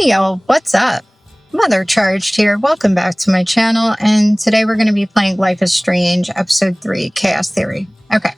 Hey y'all, what's up? Mothercharged here. Welcome back to my channel, and today we're going to be playing Life is Strange, Episode 3, Chaos Theory. Okay.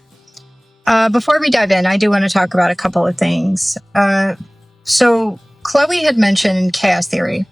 Before we dive in, I do want to talk about a couple of things. So, Chloe had mentioned Chaos Theory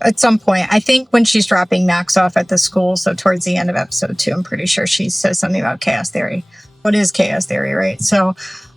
at some point. I think when she's dropping Max off at the school, so towards the end of Episode 2, I'm pretty sure she says something about Chaos Theory. What is Chaos Theory, right? So,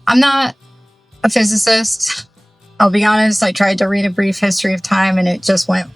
I'm not a physicist. I'll be honest, I tried to read a brief history of time and it just went...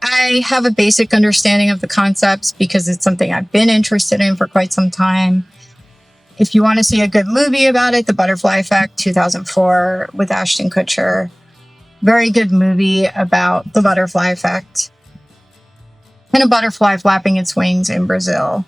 I have a basic understanding of the concepts because it's something I've been interested in for quite some time. If you want to see a good movie about it, The Butterfly Effect, 2004, with Ashton Kutcher. Very good movie about the butterfly effect. And a butterfly flapping its wings in Brazil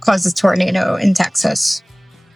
causes a tornado in Texas.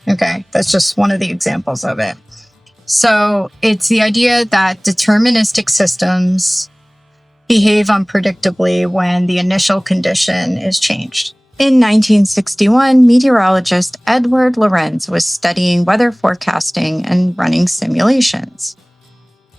Okay, that's just one of the examples of it. So it's the idea that deterministic systems behave unpredictably when the initial condition is changed. In 1961, meteorologist Edward Lorenz was studying weather forecasting and running simulations.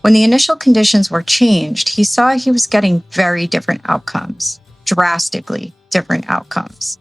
When the initial conditions were changed, he saw he was getting very different outcomes, drastically different outcomes.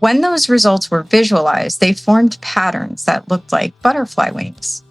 When those results were visualized, they formed patterns that looked like butterfly wings.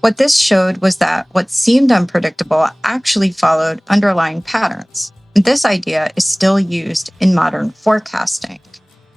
What this showed was that what seemed unpredictable actually followed underlying patterns. And this idea is still used in modern forecasting.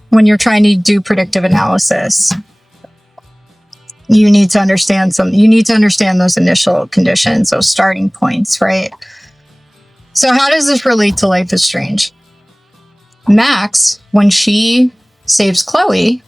When you're trying to do predictive analysis, you need to understand those initial conditions, those starting points, right? So how does this relate to Life is Strange? Max, when she saves Chloe,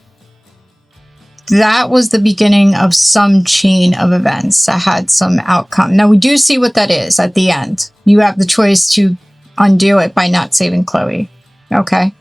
that was the beginning of some chain of events that had some outcome. Now, we do see what that is at the end. You have the choice to undo it by not saving Chloe. Okay.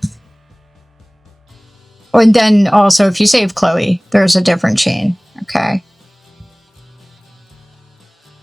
And then also, if you save Chloe, there's a different chain. Okay.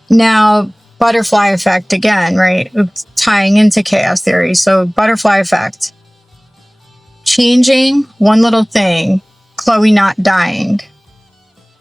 Now, butterfly effect again, right? It's tying into chaos theory. So, butterfly effect. Changing one little thing, Chloe not dying,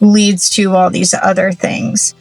leads to all these other things.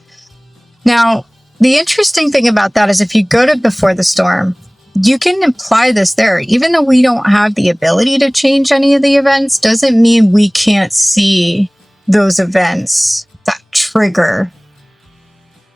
Now, the interesting thing about that is if you go to Before the Storm, you can imply this there. Even though we don't have the ability to change any of the events, doesn't mean we can't see those events that trigger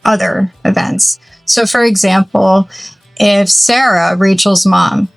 other events. So, for example, if Sarah, Rachel's mom,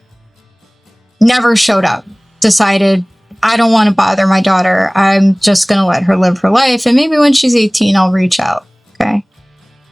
never showed up, decided, I don't want to bother my daughter. I'm just going to let her live her life. And maybe when she's 18, I'll reach out. Okay.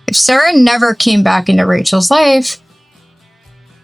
If Sarah never came back into Rachel's life,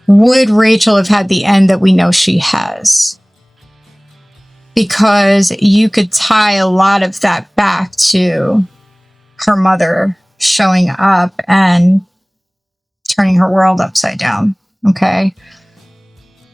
would Rachel have had the end that we know she has? Because you could tie a lot of that back to her mother showing up and turning her world upside down. Okay.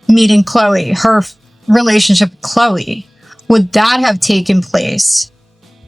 Meeting Chloe, her relationship with Chloe, would that have taken place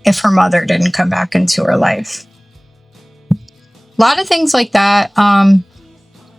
if her mother didn't come back into her life? A lot of things like that.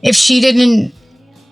If she didn't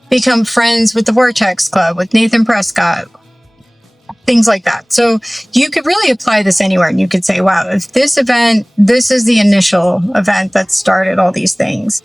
become friends with the Vortex Club, with Nathan Prescott, things like that. So you could really apply this anywhere, and you could say, wow, if this is the initial event that started all these things.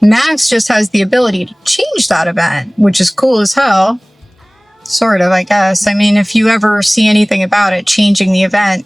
Max just has the ability to change that event, which is cool as hell. Sort of, I guess. I mean, if you ever see anything about it, changing the event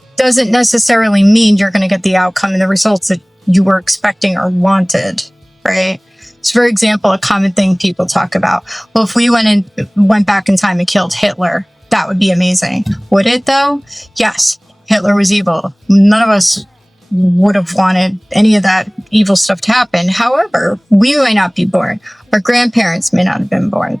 doesn't necessarily mean you're going to get the outcome and the results that you were expecting or wanted, right? So, for example, a common thing people talk about, well, if we went back in time and killed Hitler, that would be amazing. Would it, though? Yes, Hitler was evil. None of us would have wanted any of that evil stuff to happen. However, we might not be born. Our grandparents may not have been born.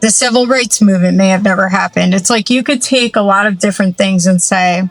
The civil rights movement may have never happened. It's like you could take a lot of different things and say,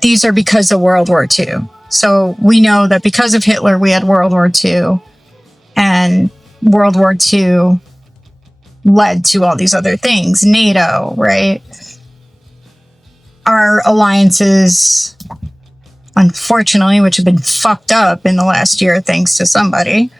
these are because of World War II. So we know that because of Hitler, we had World War II. And World War II led to all these other things. NATO, right? Our alliances, unfortunately, which have been fucked up in the last year thanks to somebody,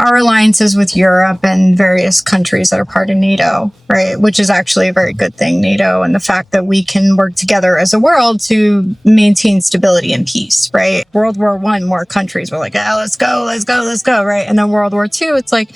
our alliances with Europe and various countries that are part of NATO, right? Which is actually a very good thing, NATO, and the fact that we can work together as a world to maintain stability and peace, right? World War I, more countries were like, oh, let's go, right? And then World War II, it's like,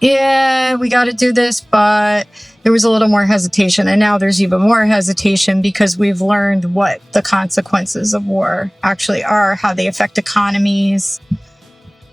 yeah, we got to do this, but there was a little more hesitation. And now there's even more hesitation because we've learned what the consequences of war actually are, how they affect economies,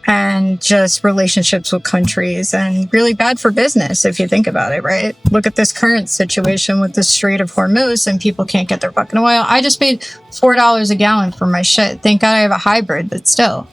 and just relationships with countries, and really bad for business if you think about it, right? Look at this current situation with the Strait of Hormuz and people can't get their fucking oil. I just paid $4 a gallon for my shit. Thank God I have a hybrid, but still,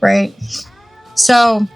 right? So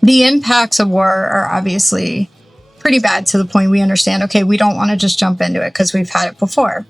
the impacts of war are obviously pretty bad to the point we understand, okay, we don't want to just jump into it because we've had it before.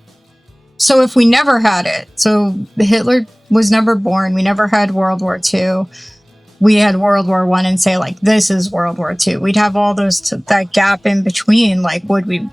So if we never had it, so Hitler was never born, we never had World War II, we had World War I and say, like, this is World War II. We'd have all those, that gap in between, like, would we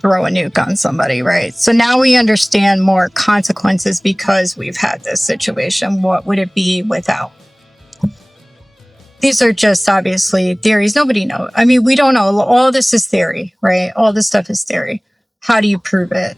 throw a nuke on somebody, right? So now we understand more consequences because we've had this situation. What would it be without? These are just obviously theories. Nobody knows. I mean, we don't know. All this is theory, right? All this stuff is theory. How do you prove it?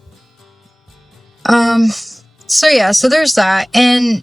So yeah, so there's that. And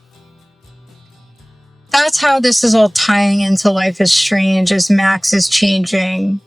that's how this is all tying into Life is Strange, as Max is changing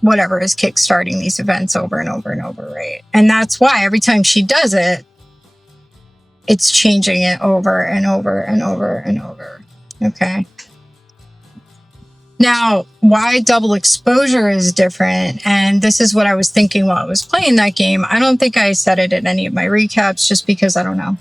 whatever is kickstarting these events over and over and over, right? And that's why every time she does it, it's changing it over and over and over and over. Okay. Now, why double exposure is different, and this is what I was thinking while I was playing that game. I don't think I said it in any of my recaps just because I don't know.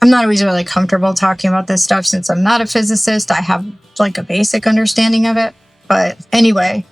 I'm not always really comfortable talking about this stuff since I'm not a physicist. I have like a basic understanding of it. But anyway,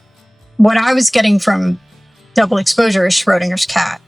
what I was getting from double exposure is Schrodinger's cat.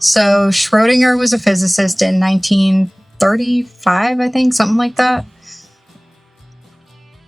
So Schrodinger was a physicist in 1935, I think, something like that.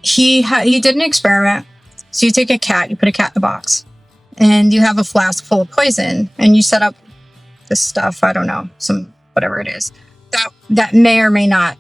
He did an experiment. So you take a cat, you put a cat in a box, and you have a flask full of poison, and you set up this stuff, I don't know, some whatever it is, that may or may not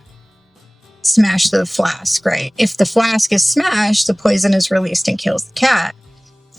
smash the flask, right? If the flask is smashed, the poison is released and kills the cat.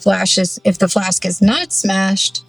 If the flask is not smashed,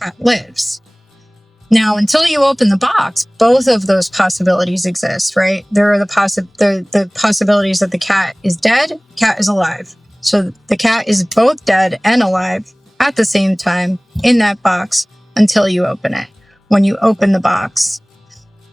cat lives. Now, until you open the box, both of those possibilities exist, right? There are the possibilities that the cat is dead, cat is alive. So the cat is both dead and alive at the same time in that box until you open it. When you open the box,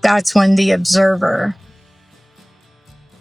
that's when the observer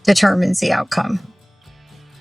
determines the outcome.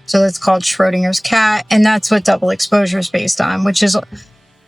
So it's called Schrodinger's cat, and that's what double exposure is based on, which is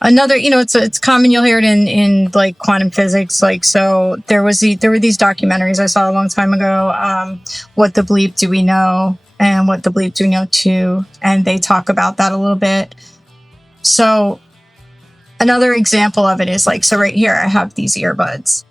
another, it's common. You'll hear it in like quantum physics. Like, so there were these documentaries I saw a long time ago. What the bleep do we know, and what the bleep do we know too? And they talk about that a little bit. So another example of it is like, so right here I have these earbuds.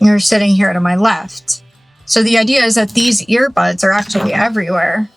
You're sitting here to my left. So the idea is that these earbuds are actually everywhere,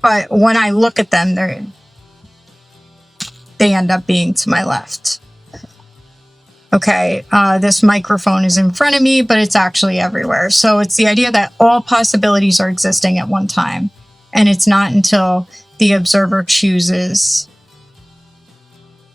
but when I look at them, they end up being to my left. Okay, this microphone is in front of me, but it's actually everywhere. So it's the idea that all possibilities are existing at one time. And it's not until the observer chooses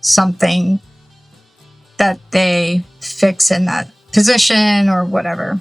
something that they fix in that position or whatever.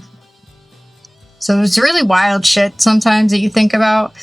So it's really wild shit sometimes that you think about.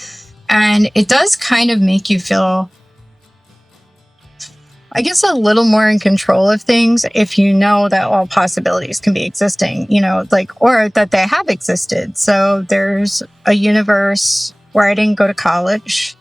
And it does kind of make you feel, I guess, a little more in control of things if you know that all possibilities can be existing, or that they have existed. So there's a universe where I didn't go to college,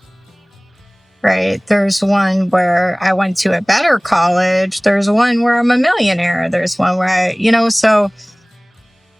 right? There's one where I went to a better college. There's one where I'm a millionaire. There's one where so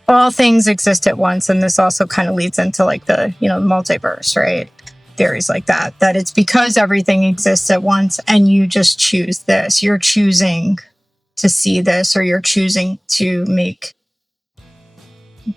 all things exist at once. And this also kind of leads into like the, multiverse, right? Theories like that it's because everything exists at once and you just choose this. You're choosing to see this, or you're choosing to make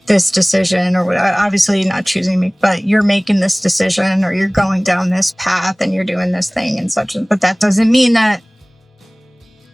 this decision, or obviously not choosing, but you're making this decision, or you're going down this path and you're doing this thing and such. But that doesn't mean that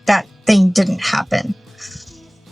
that thing didn't happen.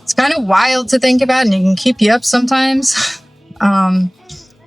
It's kind of wild to think about, and it can keep you up sometimes.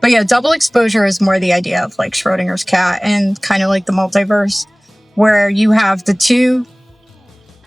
But yeah, double exposure is more the idea of like Schrodinger's cat and kind of like the multiverse, where you have the two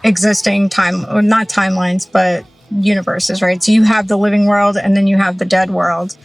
existing not timelines, but universes, right? So you have the living world and then you have the dead world.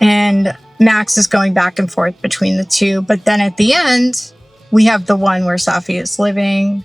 And Max is going back and forth between the two. But then at the end, we have the one where Safi is living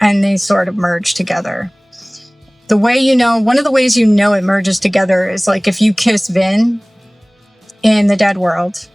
and they sort of merge together. The way one of the ways it merges together is like if you kiss Vin in the dead world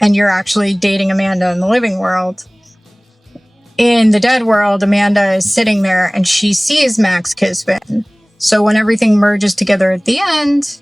and you're actually dating Amanda in the living world. In the dead world, Amanda is sitting there and she sees Max kiss Vin. So when everything merges together at the end,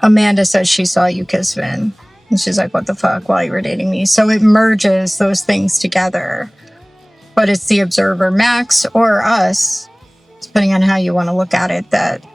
Amanda says she saw you kiss Vin. And she's like, what the fuck, while you were dating me? So it merges those things together. But it's the observer, Max or us, depending on how you want to look at it, that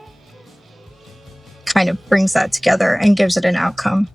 kind of brings that together and gives it an outcome.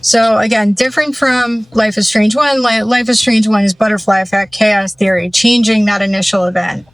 So again, different from Life is Strange 1. Life is Strange 1 is butterfly effect, chaos theory, changing that initial event,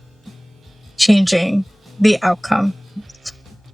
changing the outcome.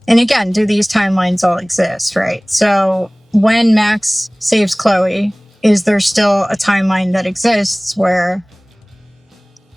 And again, do these timelines all exist, right? So when Max saves Chloe, is there still a timeline that exists where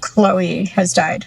Chloe has died?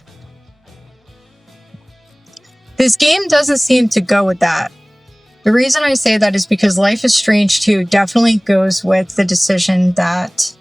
This game doesn't seem to go with that. The reason I say that is because Life is Strange 2 definitely goes with the decision that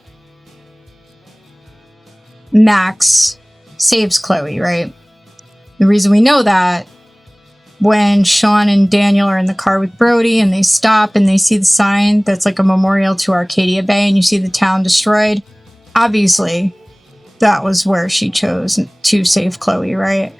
Max saves Chloe, right? The reason we know that, when Sean and Daniel are in the car with Brody and they stop and they see the sign that's like a memorial to Arcadia Bay and you see the town destroyed, obviously that was where she chose to save Chloe, right?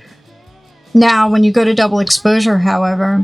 Now, when you go to double exposure, however,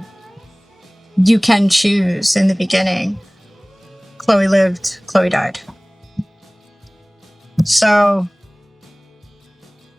you can choose in the beginning. Chloe lived, Chloe died. So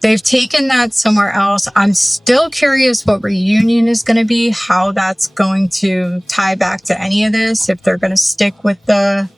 they've taken that somewhere else. I'm still curious what Reunion is going to be, how that's going to tie back to any of this, if they're going to stick with the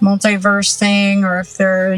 multiverse thing or if they're,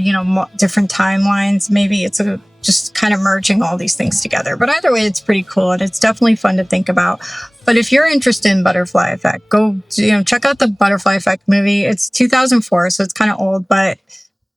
different timelines. Maybe it's just kind of merging all these things together. But either way, it's pretty cool and it's definitely fun to think about. But if you're interested in Butterfly Effect, go, check out the Butterfly Effect movie. It's 2004, so it's kind of old, but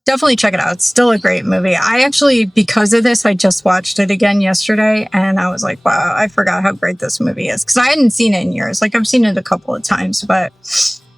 definitely check it out. It's still a great movie. I actually, because of this, I just watched it again yesterday and I was like, wow, I forgot how great this movie is. Because I hadn't seen it in years. Like, I've seen it a couple of times, but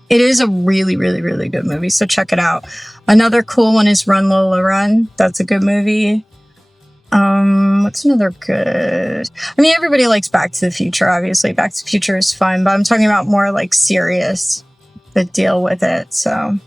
it is a really, really, really good movie. So check it out. Another cool one is Run Lola Run. That's a good movie. What's another good? I mean, everybody likes Back to the Future, obviously. Back to the Future is fun, but I'm talking about more like serious that deal with it. So I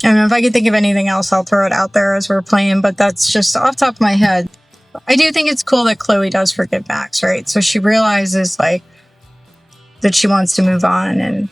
don't know if I can think of anything else, I'll throw it out there as we're playing, but that's just off the top of my head. I do think it's cool that Chloe does forgive Max, right? So she realizes like that she wants to move on and,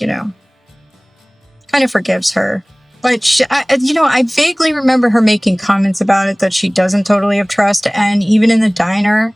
kind of forgives her. But I vaguely remember her making comments about it that she doesn't totally have trust. And even in the diner,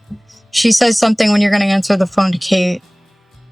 she says something when you're going to answer the phone to Kate,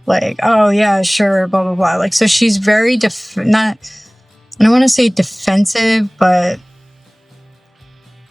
like, oh yeah, sure, blah, blah, blah. Like, so she's very, I don't want to say defensive, but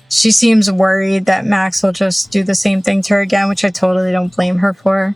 she seems worried that Max will just do the same thing to her again, which I totally don't blame her for.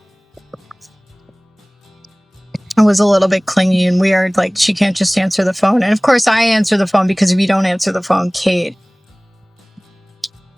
It was a little bit clingy and weird. Like, she can't just answer the phone. And of course I answer the phone because if you don't answer the phone, Kate,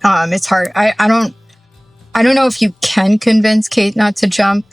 it's hard. I don't know if you can convince Kate not to jump.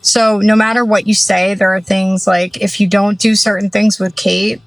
So no matter what you say, there are things like if you don't do certain things with Kate,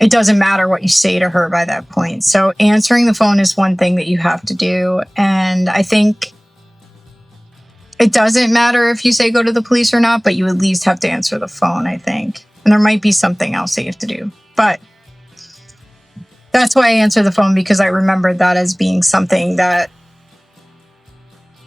it doesn't matter what you say to her by that point. So answering the phone is one thing that you have to do. And I think it doesn't matter if you say go to the police or not, but you at least have to answer the phone, I think. And there might be something else that you have to do. But that's why I answer the phone, because I remember that as being something that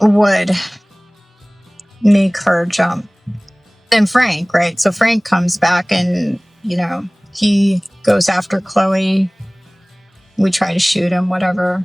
would make her jump. Then Frank, right? So Frank comes back and, he goes after Chloe. We try to shoot him, whatever.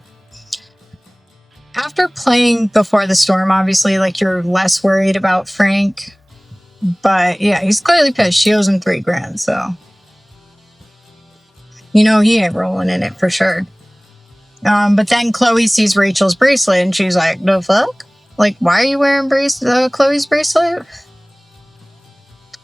After playing Before the Storm, obviously, like, you're less worried about Frank. But yeah, he's clearly pissed. She owes him $3,000, so he ain't rolling in it for sure. But then Chloe sees Rachel's bracelet and she's like, the fuck? Like, why are you wearing Chloe's bracelet?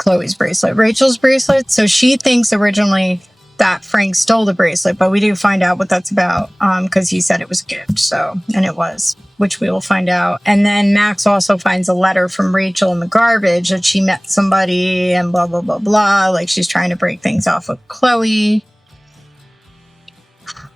Chloe's bracelet. Rachel's bracelet. So she thinks originally that Frank stole the bracelet, but we do find out what that's about because he said it was a gift. So, and it was, which we will find out. And then Max also finds a letter from Rachel in the garbage that she met somebody and blah, blah, blah, blah. Like she's trying to break things off with Chloe.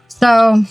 So,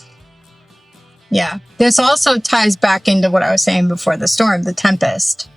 yeah, this also ties back into what I was saying before the storm, the Tempest,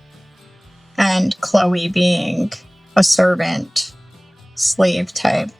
and Chloe being a servant, slave type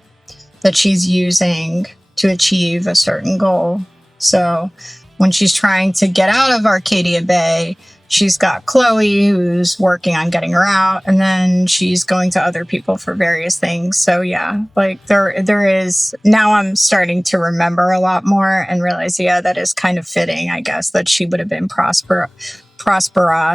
that she's using to achieve a certain goal. So when she's trying to get out of Arcadia Bay, she's got Chloe who's working on getting her out, and then she's going to other people for various things. So yeah, like there is, now I'm starting to remember a lot more and realize, yeah, that is kind of fitting, I guess, that she would have been Prospera,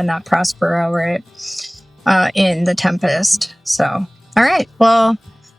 not Prospero, right? In the Tempest. So, all right, well,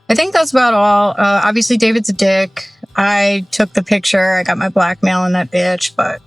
I think that's about all. Obviously, David's a dick. I took the picture. I got my blackmail on that bitch, but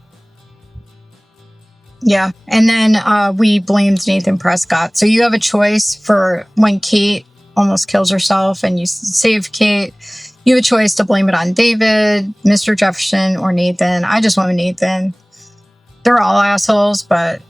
yeah. And then we blamed Nathan Prescott. So you have a choice for when Kate almost kills herself and you save Kate. You have a choice to blame it on David, Mr. Jefferson, or Nathan. I just went with Nathan. They're all assholes, but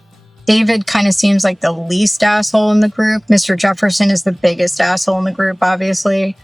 David kind of seems like the least asshole in the group. Mr. Jefferson is the biggest asshole in the group, obviously.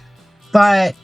But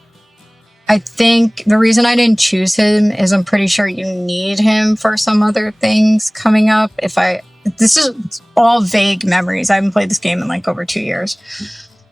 I think the reason I didn't choose him is I'm pretty sure you need him for some other things coming up. This is all vague memories. I haven't played this game in like over 2 years.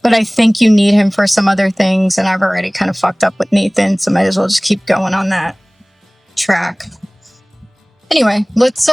But I think you need him for some other things, and I've already kind of fucked up with Nathan, so might as well just keep going on that track. Anyway, let's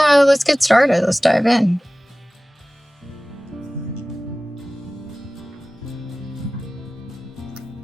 get started. Let's dive in.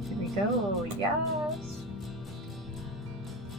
Here we go. Yes.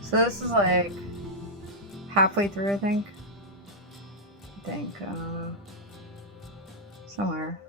So this is like halfway through, I think. Somewhere.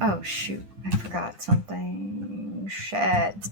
Oh shoot! I forgot something. Shit.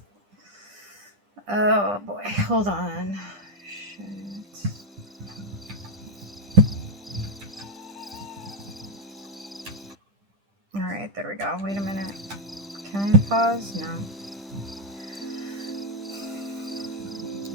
Oh boy, hold on. Shit. Alright, there we go. Wait a minute. Can I pause? No.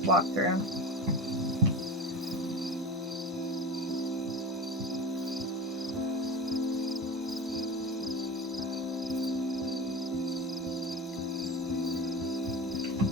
Walk through.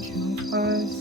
Can I pause?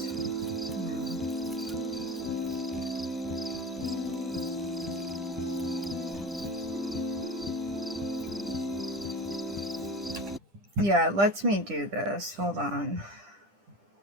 Yeah, it lets me do this. Hold on.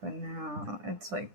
But now it's like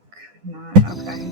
not okay.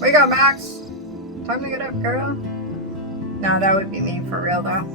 Wake up, Max! Time to get up, girl. No, that would be me for real though.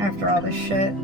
After all this shit,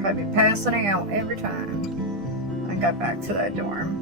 probably passing out every time I got back to that dorm.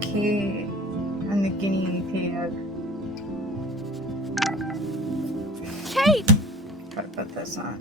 Kate and the guinea pig. Kate! Try to put this on.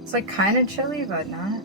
It's like kind of chilly, but not.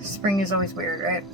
Spring is always weird, right?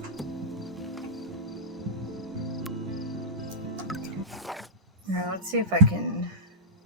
Alright, let's see if I can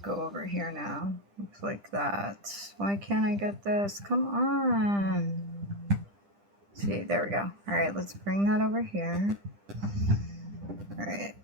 go over here now. Looks like that. Why can't I get this? Come on. See, there we go. Alright, let's bring that over here. Alright.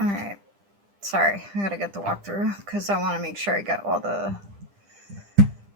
Alright. Sorry, I gotta get the walkthrough because I want to make sure I got all the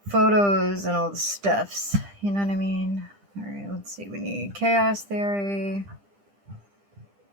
photos and all the stuffs. You know what I mean? Alright, let's see. We need chaos theory.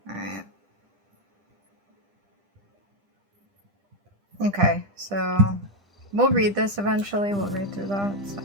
Alright. Okay, so we'll read this eventually. We'll read through that. So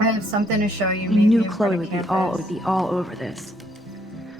I have something to show you. I knew Chloe would be all over this,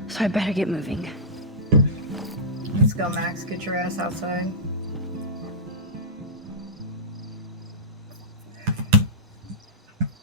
so I better get moving. Let's go, Max. Get your ass outside.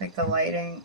Like the lighting.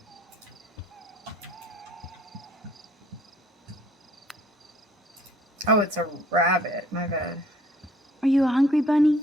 Oh, it's a rabbit. My bad. Are you a hungry bunny?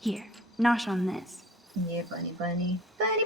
Here, nosh on this. Yeah, bunny, bunny. Bunny,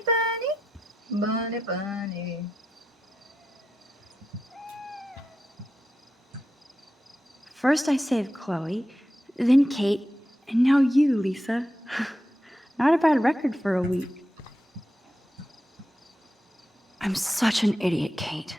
bunny. Bunny, bunny. First I saved Chloe, then Kate, and now you, Lisa. Not a bad record for a week. I'm such an idiot, Kate.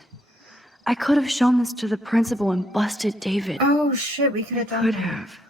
I could have shown this to the principal and busted David. Oh shit, we could have done Could that. have.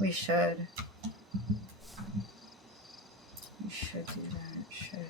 We should. We should do that. Shit.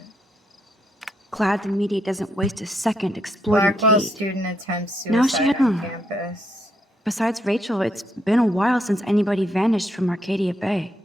Glad the media doesn't waste a second exploiting Blackwell Kate. student attempts Now she suicide had- on campus. Besides Rachel, it's been a while since anybody vanished from Arcadia Bay.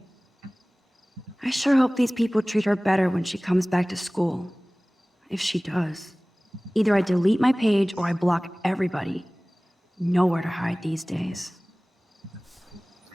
I sure hope these people treat her better when she comes back to school. If she does. Either I delete my page or I block everybody. Nowhere to hide these days.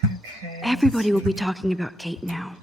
Okay. Everybody will be talking about Kate now.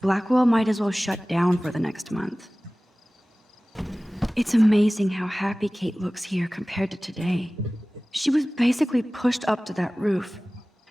Blackwell might as well shut down for the next month. It's amazing how happy Kate looks here compared to today. She was basically pushed up to that roof,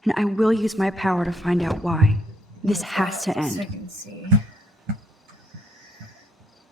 and I will use my power to find out why. This has to So I end. can see.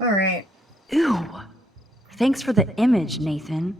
Alright. Ew. Thanks for the image, Nathan.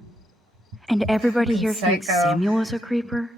And everybody here thinks Psycho. Samuel is a creeper?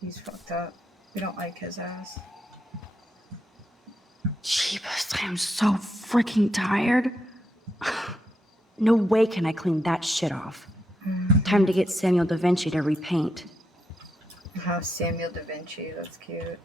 He's fucked up. We don't like his ass. Jeebus, I am so freaking tired. No way can I clean that shit off. Time to get Samuel da Vinci to repaint. Oh, Samuel da Vinci. That's cute.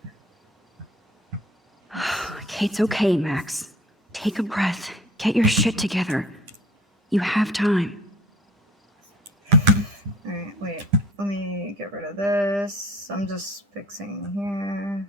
Kate's okay, Max. Take a breath. Get your shit together. You have time. Alright, wait. Let me get rid of this. I'm just fixing here.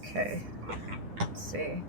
Okay. Let's see.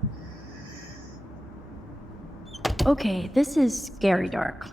Okay, this is scary dark.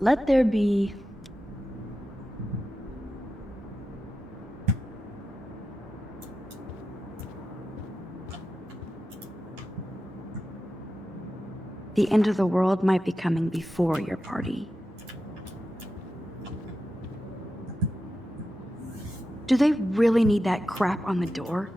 Let there be... The end of the world might be coming before your party. Do they really need that crap on the door?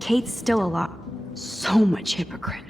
Kate's still alive. So much hypocrite.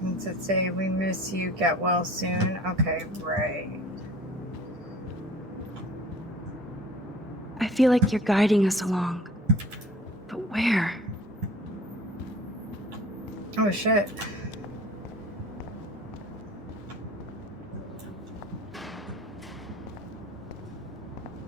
What's it say? We miss you. Get well soon. Okay, right. I feel like you're guiding us along. But where? Oh shit.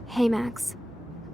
Hey, Max.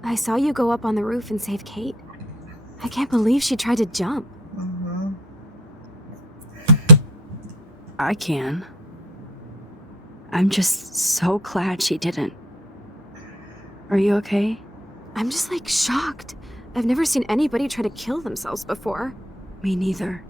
I saw you go up on the roof and save Kate. I can't believe she tried to jump. Mm-hmm. I can. I'm just so glad she didn't. Are you okay? I'm just like shocked. I've never seen anybody try to kill themselves before. Me neither.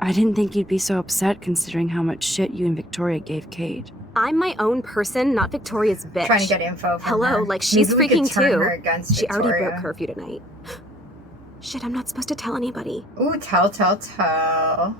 I didn't think you'd be so upset considering how much shit you and Victoria gave Kate. I'm my own person, not Victoria's bitch. Trying to get info from Hello, her. like she's Maybe we could freaking turn too. her against She already Victoria. broke curfew tonight. Shit, I'm not supposed to tell anybody. Ooh, tell.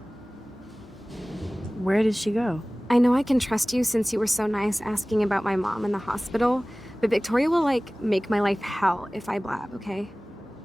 Where did she go? I know I can trust you since you were so nice asking about my mom in the hospital, but Victoria will, like, make my life hell if I blab, okay?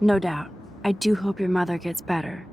No doubt. I do hope your mother gets better.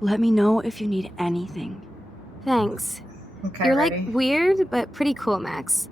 Let me know if you need anything. Thanks. Okay, You're, ready? like, weird, but pretty cool, Max.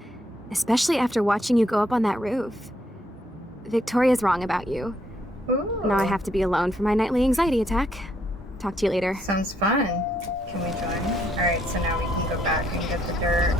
Especially after watching you go up on that roof. Victoria's wrong about you. Ooh. Now I have to be alone for my nightly anxiety attack. Talk to you later. Sounds fun. Can we join? Alright, so now we can go back and get the dirt.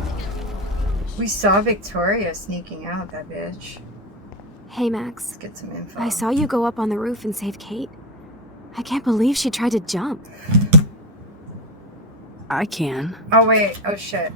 We saw Victoria sneaking out, that bitch. Hey, Max. Let's get some info. I saw you go up on the roof and save Kate. I can't believe she tried to jump. I can. Oh, wait. Oh, shit.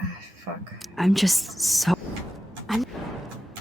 Ah, fuck. I'm just so...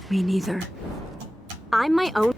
Me neither. I'm my own...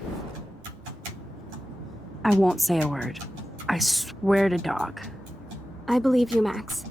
I won't say a word. I swear to dog. I believe you, Max.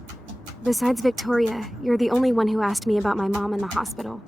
Besides Victoria, you're the only one who asked me about my mom in the hospital.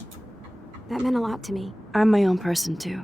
That meant a lot to me. I'm my own person too.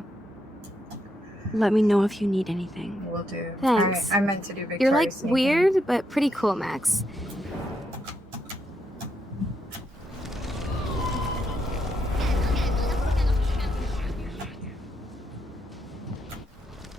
Let me know if you need anything. Will do. Thanks. I meant to do Victoria's You're like sneaking. weird, but pretty cool, Max.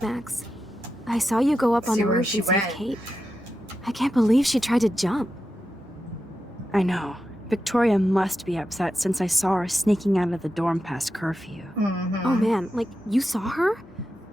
Max, I saw you go up on See the where roof she and save went. Kate. I can't believe she tried to jump. I know. Victoria must be upset since I saw her sneaking out of the dorm past curfew. Oh man, like, you saw her?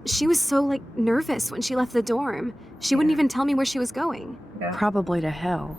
She was so, like, nervous when she left the dorm. She wouldn't even tell me where she was going. Yeah. Probably to hell.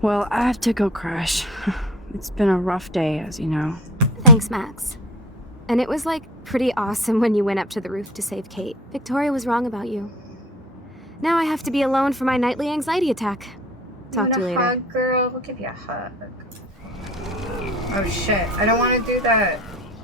Well, I have to go crash. It's been a rough day, as you know. Thanks, Max. And it was, like, pretty awesome when you went up to the roof to save Kate. Victoria was wrong about you. Now I have to be alone for my nightly anxiety attack. Talk to you later. Hug, girl? We'll give you a hug. Oh shit! I don't want to do that.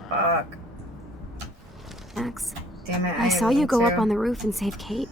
Fuck. Max, Damn it! I saw you go up on the roof and save Kate.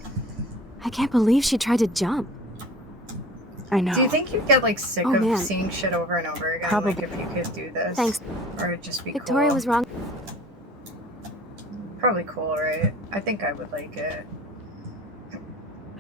I can't believe she tried to jump. I know. Do you think you'd get like sick Oh, of man. seeing shit over and over again? Probably. Like if you could do this. Thanks. Or it'd just be Victoria cool. was wrong. Probably cool, right? I think I would like it.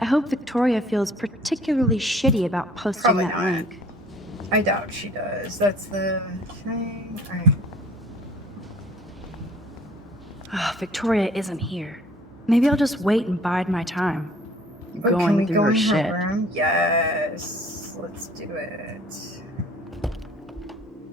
I hope Victoria feels particularly shitty about posting Probably that not. link. I doubt she does. That's the thing. Alright. Victoria isn't here. Maybe I'll just wait and bide my time. Oh, can Going we through go her in shit. her room? Yes. Let's do it.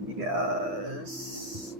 Yes.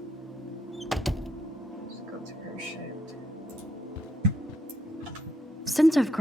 Let's go through her shit. Since I've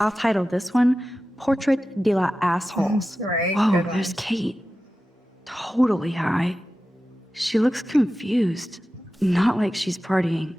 I'll title this one Portrait de la Assholes. Right, Whoa, good one. there's Kate. Totally high. She looks confused. Not like she's partying.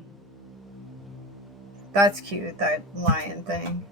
That's cute, that lion thing.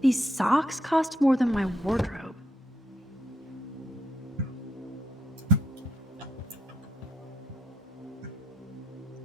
These socks cost more than my wardrobe.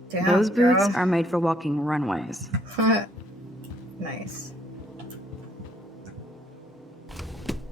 Damn, Those boots girl. are made for walking runways. Nice.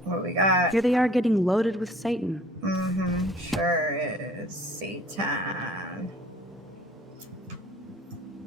What we got? Here they are getting loaded with Satan. Mm-hmm. Sure is. Satan.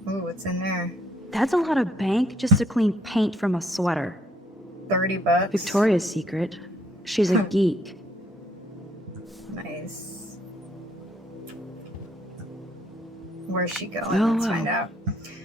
Ooh, what's in there? That's a lot of bank just to clean paint from a sweater. $30. Victoria's secret. She's a geek. Nice. Where's she going? Well, Let's find out.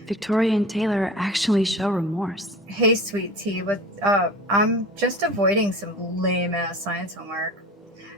Victoria and Taylor actually show remorse. Hey, sweet tea, what's up? I'm just avoiding some lame-ass science homework.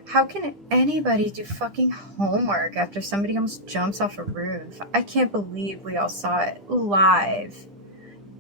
How can anybody do fucking homework after somebody almost jumps off a roof? I can't believe we all saw it live.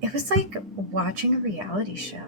It was like watching a reality show.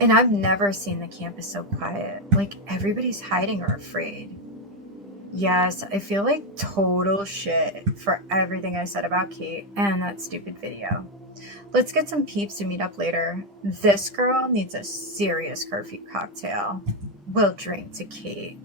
And I've never seen the campus so quiet. Like everybody's hiding or afraid. Yes, I feel like total shit for everything I said about Kate and that stupid video. Let's get some peeps to meet up later. This girl needs a serious curfew cocktail. We'll drink to Kate.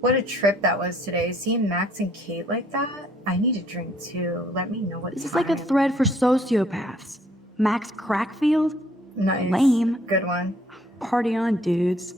What a trip that was today. Seeing Max and Kate like that, I need a drink too. Let me know what This is like a thread for sociopaths. Max Crackfield? Nice. Lame. Good one. Party on, dudes.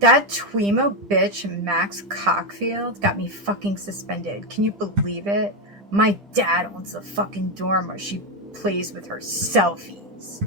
That Twemo bitch Max Cockfield got me fucking suspended. Can you believe it? My dad owns the fucking dorm where she plays with her selfies.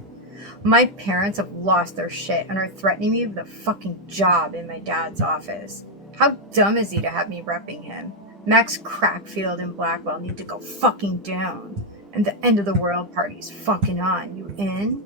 My parents have lost their shit and are threatening me with a fucking job in my dad's office. How dumb is he to have me repping him? Max Crackfield and Blackwell need to go fucking down. And the end of the world party's fucking on. You in?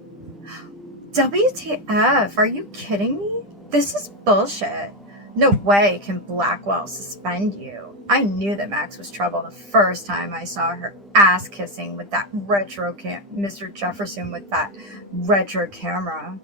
WTF? Are you kidding me? This is bullshit. No way can Blackwell suspend you. I knew that Max was trouble the first time I saw her ass kissing with that retro Mr. Jefferson with that retro camera.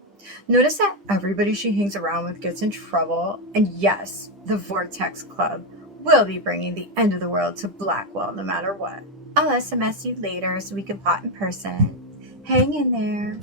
Notice that everybody she hangs around with gets in trouble. And yes, the Vortex Club will be bringing the end of the world to Blackwell no matter what. I'll SMS you later so we can plot in person. Hang in there.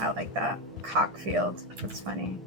I like that. Cockfield. That's funny.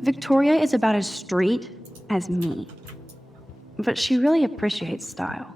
Victoria is about as street as me. But she really appreciates style.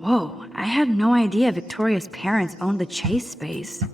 Whoa, I had no idea Victoria's parents owned the Chase space.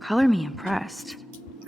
Color me impressed.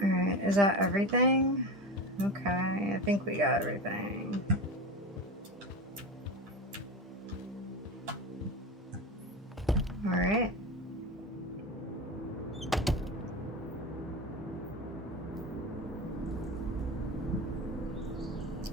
Alright, is that everything? Okay, I think we got everything. right.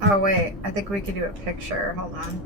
Oh, wait. I think we could do a picture. Hold on.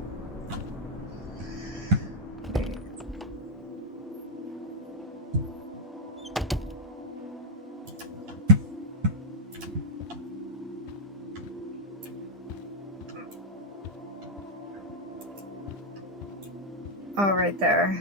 Oh, right there.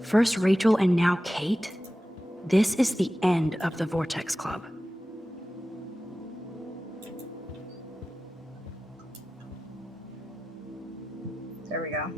First Rachel and now Kate? This is the end of the Vortex Club. There we go.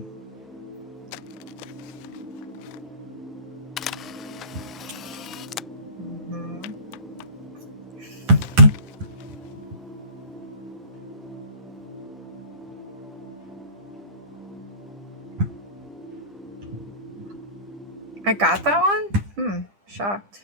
I got that one? Shocked.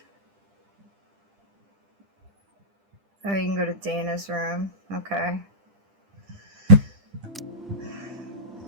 Oh, you can go to Dana's room. Okay.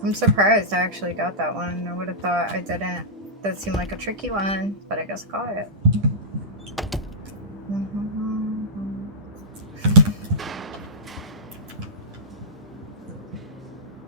I'm surprised I actually got that one. I would have thought I didn't. That seemed like a tricky one, but I guess I got it.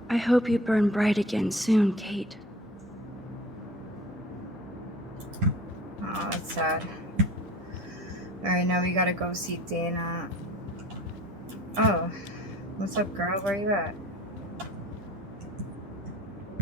I hope you burn bright again soon, Kate. Oh, that's sad. Alright, now we gotta go see Dana. Oh, what's up, girl? Where you at?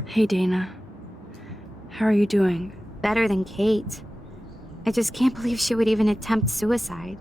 Hey, Dana. How are you doing? Better than Kate. I just can't believe she would even attempt suicide.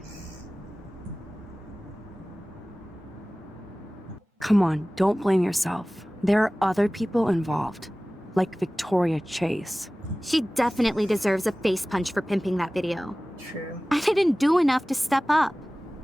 Come on, don't blame yourself. There are other people involved, like Victoria Chase. She definitely deserves a face punch for pimping that video. True. I didn't do enough to step up.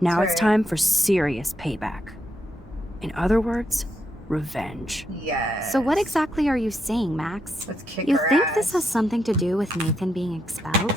Now Sorry. it's time for serious payback. In other words, revenge. Yes. So what exactly are you saying, Max? Let's kick You her think ass. this has something to do with Nathan being expelled?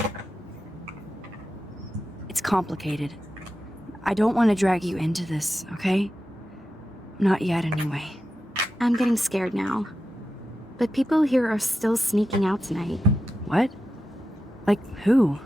It's complicated. I don't want to drag you into this, okay? Not yet, anyway. I'm getting scared now. But people here are still sneaking out tonight. What? Like who?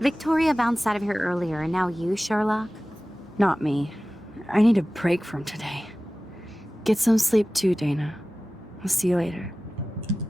Victoria bounced out of here earlier, and now you, Sherlock? Not me. I need a break from today. Get some sleep too, Dana. I'll see you later.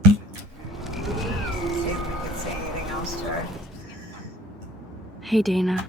See if we can say anything else to her. Hey, Dana.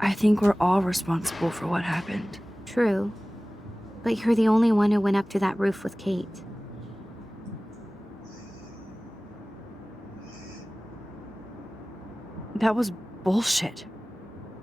I think we're all responsible for what happened. True. But you're the only one who went up to that roof with Kate. That was bullshit.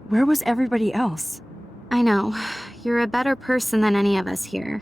Where was everybody else? I know. You're a better person than any of us here.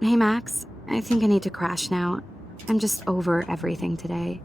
Hey, Max. I think I need to crash now. I'm just over everything today.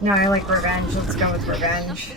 No, I like revenge. Let's go with revenge.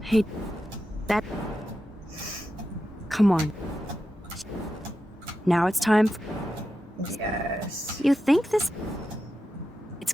Hey, That... come on. Now it's time for... Yes. You think this... It's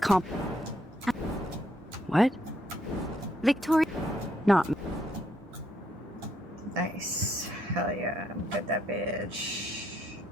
What? Victoria... Not me. Nice. Hell yeah. Get that bitch.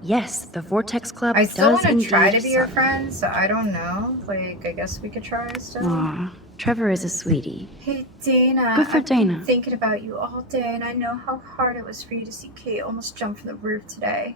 Yes, the Vortex Club I still does want to try to indeed be your suck. friend, so I don't know. Like, I guess we could try still. Aw, Trevor is a sweetie. Hey, Dana. Good for I've been Dana. thinking about you all day, and I know how hard it was for you to see Kate almost jump from the roof today.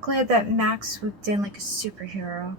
Glad that Max swooped in like a superhero.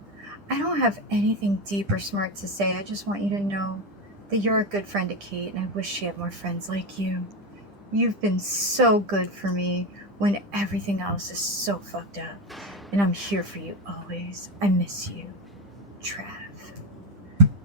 I don't have anything deep or smart to say. I just want you to know that you're a good friend to Kate, and I wish she had more friends like you. You've been so good for me when everything else is so fucked up. And I'm here for you always. I miss you. Trav.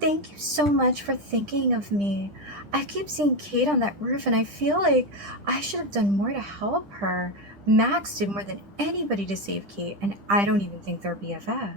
Thank you so much for thinking of me. I keep seeing Kate on that roof and I feel like I should have done more to help her. Max did more than anybody to save Kate, and I don't even think they're BFF.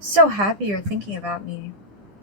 So happy you're thinking about me.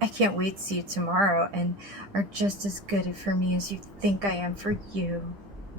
I can't wait to see you tomorrow and are just as good for me as you think I am for you.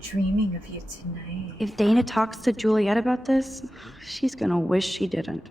Dreaming of you tonight. If Dana talks to Juliet about this, she's gonna wish she didn't.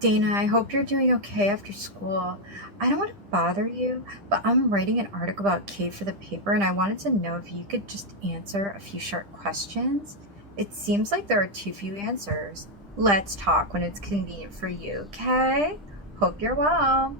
Dana, I hope you're doing okay after school. I don't want to bother you, but I'm writing an article about Kate for the paper, and I wanted to know if you could just answer a few short questions. It seems like there are too few answers. Let's talk when it's convenient for you, okay? Hope you're well.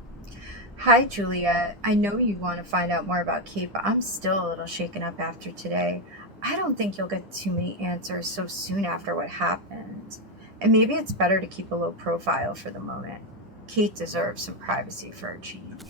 Hi, Julia. I know you want to find out more about Kate, but I'm still a little shaken up after today. I don't think you'll get too many answers so soon after what happened. And maybe it's better to keep a low profile for the moment. Kate deserves some privacy for a change.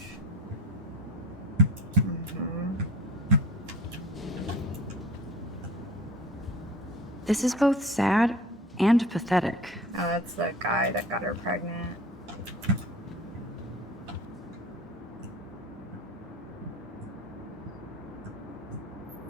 This is both sad and pathetic. Oh, that's the guy that got her pregnant.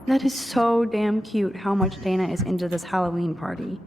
That is so damn cute how much Dana is into this Halloween party.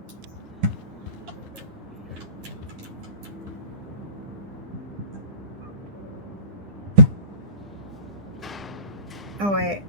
Oh, wait.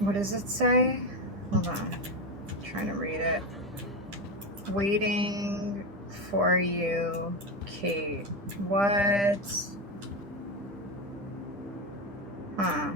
What does it say? Hold on. I'm trying to read it. Waiting for you, Kate. What? Huh.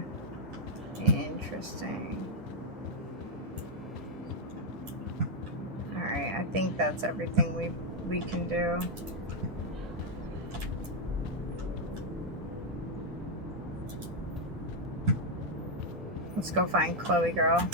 Interesting. Alright, I think that's everything we can do. Let's go find Chloe, girl.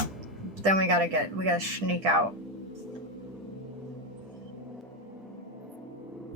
Then we gotta sneak out.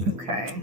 Okay.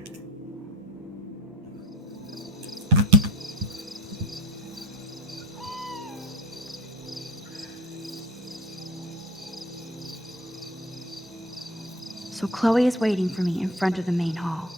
So Chloe is waiting for me in front of the main hall.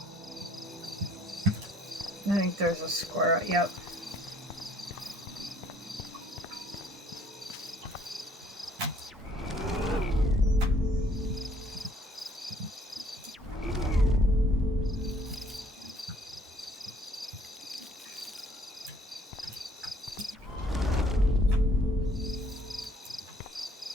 I think there's a squirrel. Yep.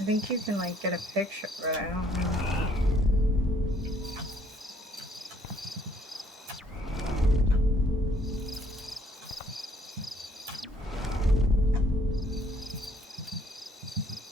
I think you can like get a picture, but I don't think.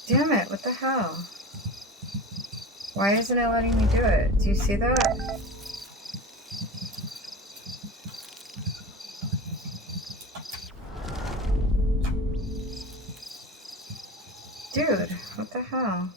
Damn it, what the hell? Why isn't it letting me do it? Do you see that? Dude, what the hell?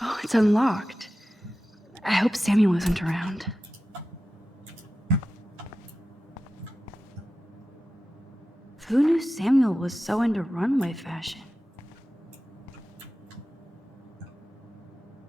Oh, it's unlocked. I hope Samuel isn't around. Who knew Samuel was so into runway fashion?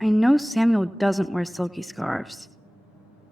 I know Samuel doesn't wear silky scarves.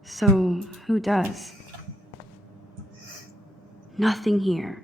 So, who does? Nothing here.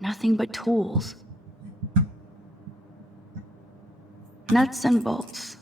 Nothing but tools. Nuts and bolts.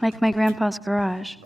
Like my grandpa's garage.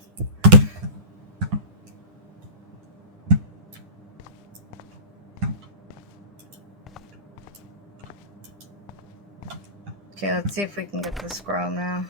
Okay, let's see if we can get the squirrel now.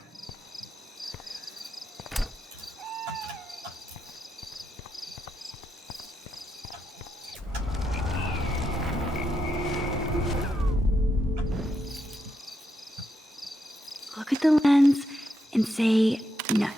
Look at the lens and say nut.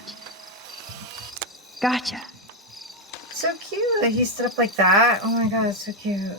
Gotcha. So cute that he stood up like that. Oh my god, it's so cute.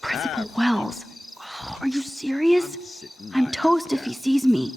Principal Wells. Oh, are you serious? I'm toast if he sees me.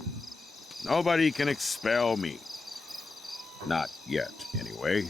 Nobody can expel me. Not yet, anyway.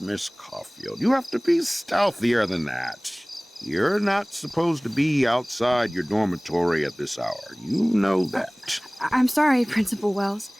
Miss Caulfield. You have to be stealthier than that. You're not supposed to be outside your dormitory at this hour. You know that. I'm sorry, Principal Wells.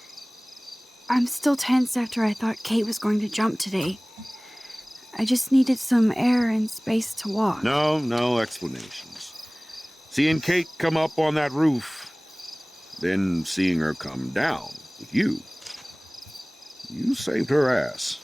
I'm still tense after I thought Kate was going to jump today. I just needed some air and space to walk. No explanations. Seeing Kate come up on that roof, then seeing her come down with you. You saved her ass.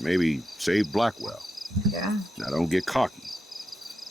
Maybe saved Blackwell. Yeah. Now don't get cocky.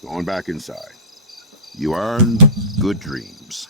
Going back inside. You earned good dreams.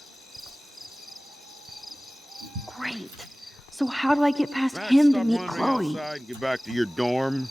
Great. So how do I get past him to meet Chloe? Outside and get back to your dorm.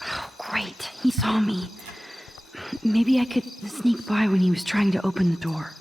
Oh, great. He saw me. Maybe I could sneak by when he was trying to open the door.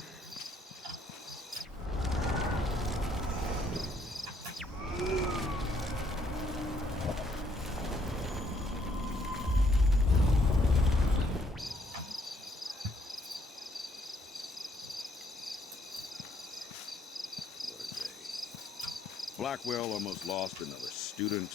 Blackwell almost lost another student.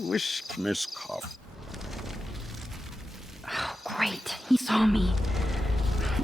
Wish Miss Cough. Oh, great. He saw me.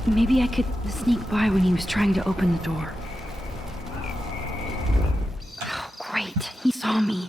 Maybe I could sneak by when he was trying to open the door. Oh, great. He saw me.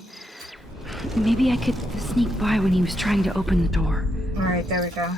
Maybe I could sneak by when he was trying to open the door. All right, there we go.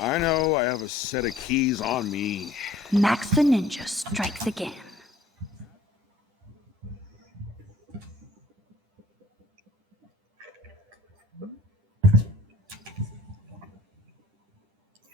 I know I have a set of keys on me. Max the Ninja strikes again.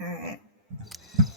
All right.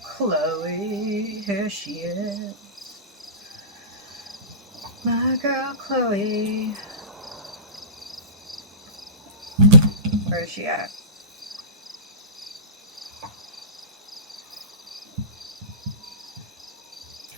Chloe, here she is. My girl Chloe. Where is she at?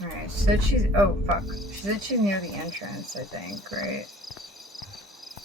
Alright, she said she's... Oh, fuck. She said she's near the entrance, I think, right?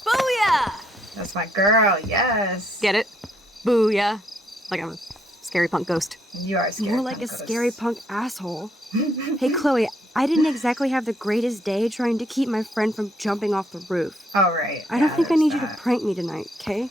Booyah! That's my girl, yes! Get it? Booyah. Like I'm a scary punk ghost. You are a scary More like punk a ghost. scary punk asshole. Hey, Chloe, I didn't exactly have the greatest day trying to keep my friend from jumping off the roof. Oh, right. I don't think I need you to that. prank me tonight, okay?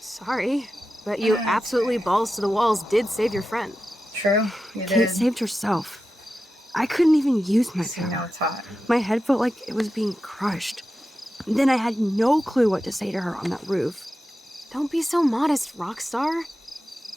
Sorry, but you absolutely balls to the walls did save your friend. True, you Kate did. saved herself. I couldn't even use my See, now power. it's hot. My head felt like it was being crushed. Then I had no clue what to say to her on that roof. Don't be so modest, Rockstar.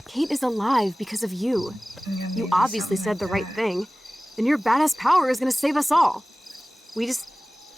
Kate is alive because of you. You obviously said the right thing, and your badass power is gonna save us all. We just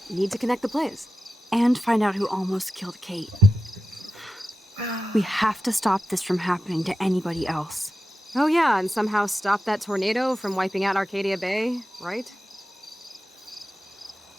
need to connect the plays. And find out who almost killed Kate. We have to stop this from happening to anybody else. Oh yeah, and somehow stop that tornado from wiping out Arcadia Bay, right?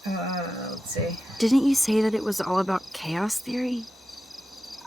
Let's see. Didn't you say that it was all about chaos theory?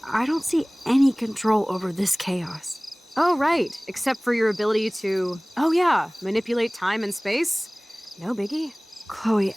I don't see any control over this chaos. Oh right, except for your ability to, oh yeah, manipulate time and space. No biggie. Chloe,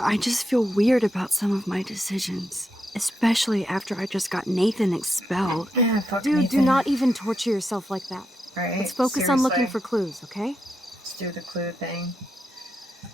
I just feel weird about some of my decisions. Especially after I just got Nathan expelled. Yeah, fuck Dude, Nathan. do not even torture yourself like that. Right? Let's focus on looking Seriously. for clues, okay? Let's do the clue thing.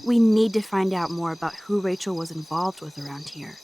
We need to find out more about who Rachel was involved with around here.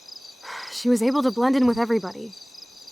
She was able to blend in with everybody,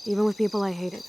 even with people I hated.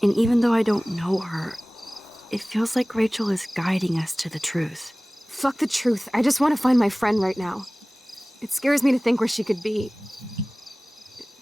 And even though I don't know her, it feels like Rachel is guiding us to the truth. Fuck the truth. I just want to find my friend right now. It scares me to think where she could be.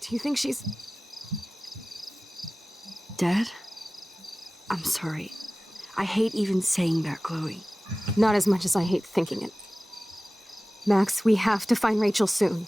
Do you think she's... Dead? I'm sorry. I hate even saying that, Chloe. Not as much as I hate thinking it. Max, we have to find Rachel soon.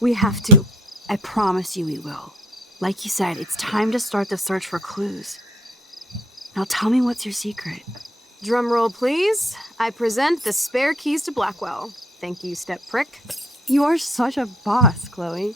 We have to. I promise you we will. Like you said, it's time to start the search for clues. Now tell me what's your secret. Drum roll, please. I present the spare keys to Blackwell. Thank you, step prick. You are such a boss, Chloe.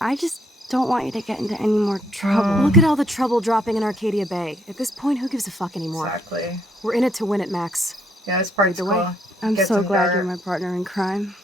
I just don't want you to get into any more trouble. Look at all the trouble dropping in Arcadia Bay. At this point, who gives a fuck anymore? Exactly. We're in it to win it, Max. Yeah, this part's Lead the way. cool. I'm Get so some glad dirt. you're my partner in crime.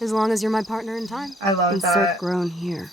As long as you're my partner in time. I love Insert that. grown here.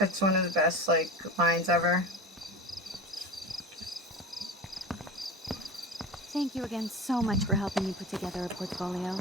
It's one of the best, like, lines ever. Thank you again so much for helping me put together a portfolio.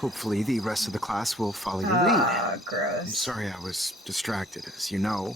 Hopefully the rest of the class will follow your lead. I'm Gross. sorry I was distracted. As you know,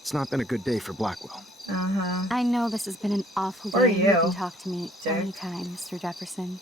it's not been a good day for Blackwell. I know this has been an awful Or day. you. You can talk to me Dick. anytime, Mr. Jefferson.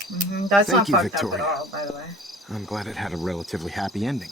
That's Thank not you, fucked Victoria. up at all, by the way. I'm glad it had a relatively happy ending.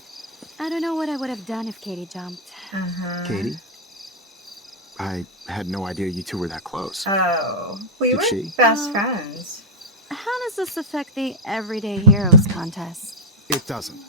I don't know what I would have done if Katie jumped. Katie? I had no idea you two were that close. Oh, we Did were she? best friends. How does this affect the Everyday Heroes contest? It doesn't.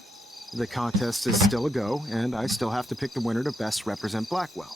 The contest is still a go, and I still have to pick the winner to best represent Blackwell.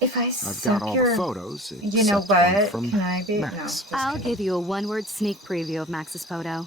If I I've suck got all your... the photos. You know except one what? from Can I be... No, Max. just I'll kidding. give you a one-word sneak preview of Max's photo.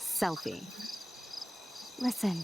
Selfie. Listen,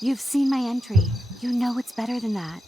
you've seen my entry. You know it's better than that.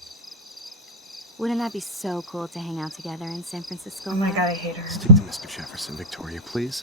Wouldn't that be so cool to hang out together in San Francisco? Oh my Mark? god, I hate her. Stick to Mr. Jefferson, Victoria, please.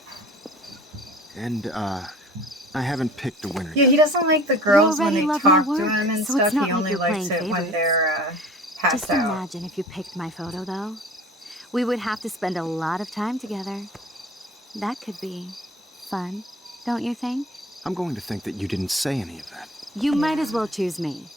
And, I haven't picked the winner Yeah, yet. he doesn't like the girls when already they love my talk to work, him and so it's stuff. not He like only you're likes it playing when favorites. they're passed Just out. imagine if you picked my photo, though. We would have to spend a lot of time together. That could be fun, don't you think? I'm going to think that you didn't say any of that. You might as well choose me.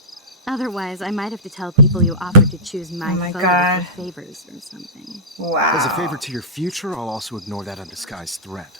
Otherwise, I might have to tell people you offered to choose my, Oh my photo God. for favors or something. Wow. As a favor to your future, I'll also ignore that undisguised threat.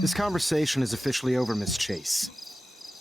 This conversation is officially over, Miss Chase.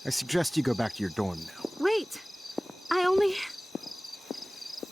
I suggest you go back to your dorm now. Wait, I only...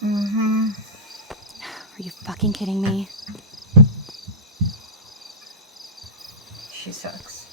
Are you fucking kidding me? She sucks.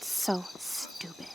So stupid.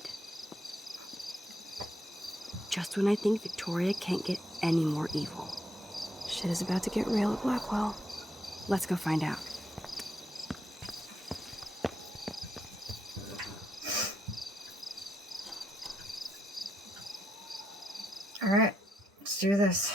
Just when I think Victoria can't get any more evil. Shit is about to get real at Blackwell. Let's go find out. Alright, let's do this.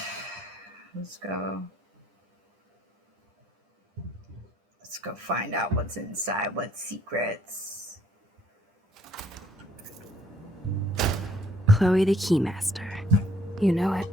Let's go. Let's go find out what's inside, what secrets. Chloe the Keymaster. You know it.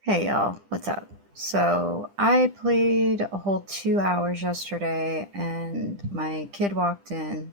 Hey y'all, what's up? So I played a whole 2 hours yesterday and my kid walked in.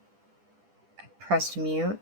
I pressed mute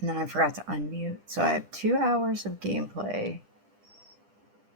and then I forgot to unmute. So I have 2 hours of gameplay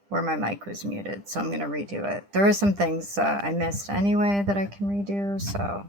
where my mic was muted. So I'm going to redo it. There are some things I missed anyway that I can redo. So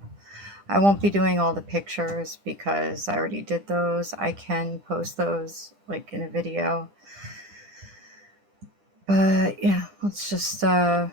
I won't be doing all the pictures because I already did those. I can post those like in a video. But yeah, let's just dive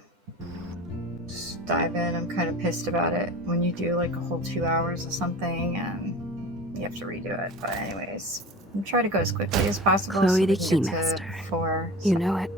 in. I'm kind of pissed about it when you do like a whole 2 hours of something and you have to redo it. But anyways, I'm trying to go as quickly as possible. Chloe the we can get to Keymaster. 4. You know it.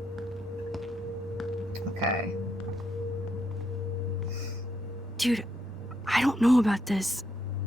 Okay. Dude, I don't know about this.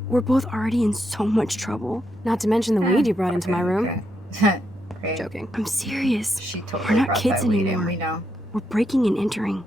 We're both already in so much trouble. Not to mention the weed you brought into my room. Okay. Great. Joking. I'm serious. She totally We're not brought kids that weed in, anymore. we know. We're breaking and entering.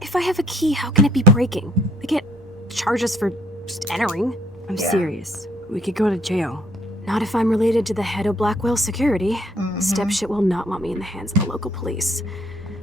If I have a key, how can it be breaking? They can't charge us for just entering. I'm Yeah. serious. We could go to jail. Not if I'm related to the head of Blackwell Security. Mhm. Stepshit will not want me in the hands of the local police.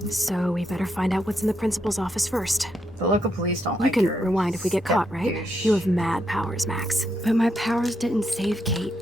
So we better find out what's in the principal's office first. The local police don't You like can your rewind if we get caught, right? douche. You have mad powers, Max. But my powers didn't save Kate.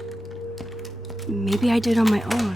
Maybe I did on my own.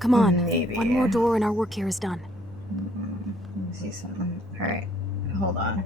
Come on. Maybe. One more door and our work here is done. Let me see something. Alright, hold on.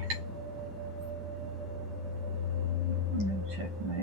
Let me check my...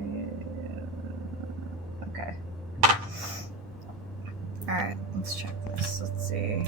Okay. Alright, let's check this. Let's see.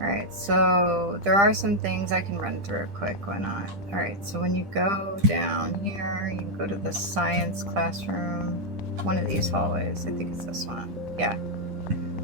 Alright, so there are some things I can run through quick. Why not? Alright, so when you go down here, you go to the science classroom. One of these hallways. I think it's this one. Yeah.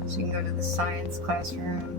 So you can go to the science classroom,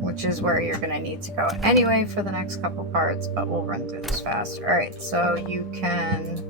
which is where you're going to need to go anyway for the next couple parts, but we'll run through this fast. All right, so you can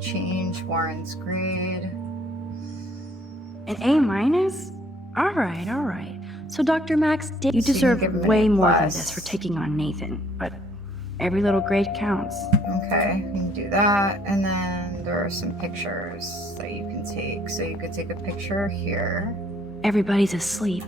change Warren's grade. An A-? All right. So Dr. Max, you So you deserve give him an way A+. more than this for taking on Nathan, but every little grade counts. Okay, you can do that. And then there are some pictures that you can take. So you could take a picture here. Everybody's asleep.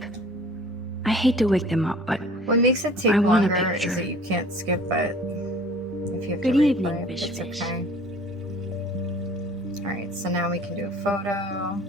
I hate to wake them up, but What makes it take I want a longer is picture. that you can't skip it. If you have Good to evening, replay, Fish it's Fish. okay. Alright, so now we can do a photo.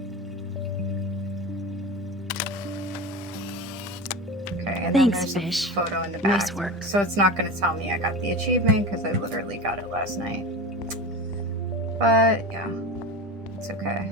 Okay, and Thanks, then there's Fish. a photo in the back. Nice work. So it's not going to tell me I got the achievement because I literally got it last night. But yeah, it's okay.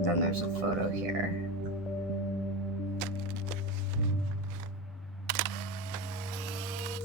Then there's a photo here.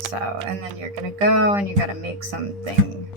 So, and then you're gonna go and you gotta make something.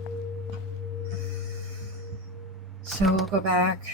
So we'll go back.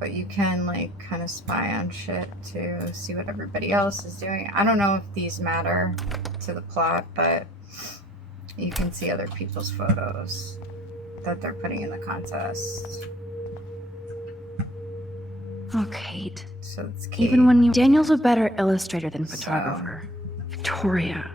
But you can like kind of spy on shit to see what everybody else is doing. I don't know if these matter to the plot, but you can see other people's photos that they're putting in the contest. Oh, Kate. So it's Kate. Even when you... Daniel's a better illustrator than photographer. Victoria.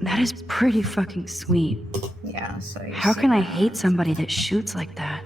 That is pretty fucking sweet. Yeah, so you How see can I that. hate somebody that shoots like that?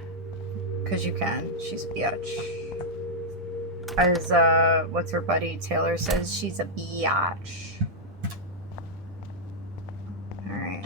Because you can. She's a biatch. As, what's her buddy Taylor says, she's a biatch. Alright.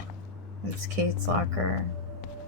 It's Kate's locker.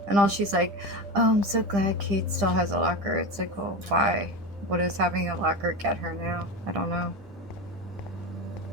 And all she's like, oh, I'm so glad Kate still has a locker. It's like, well, why? What does having a locker get her now? I don't know.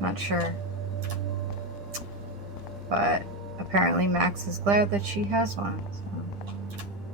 Not sure. But apparently Max is glad that she has one. So.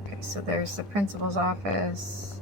Okay, so there's the principal's office.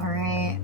Alright.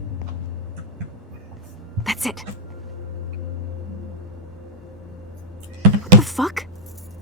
That's it. What the fuck?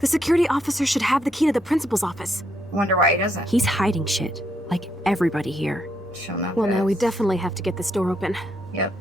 The security officer should have the key to the principal's office. Wonder why he doesn't. He's hiding shit, like everybody here. Shown up Well, now we as- definitely have to get this door open. Yep.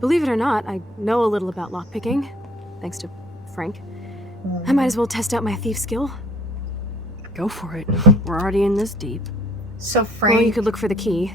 Believe it or not, I know a little about lockpicking, thanks to Frank. I might as well test out my thief skill. Go for it. We're already in this deep. So Frank. Well, you could look for the key,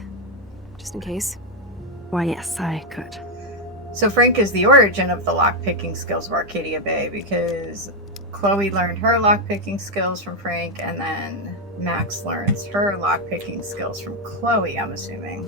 just in case. Why, yes, I could. So Frank is the origin of the lockpicking skills of Arcadia Bay because Chloe learned her lockpicking skills from Frank, and then Max learns her lockpicking skills from Chloe, I'm assuming.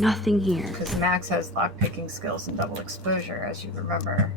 Nothing here. Because Max has lockpicking skills in double exposure, as you remember.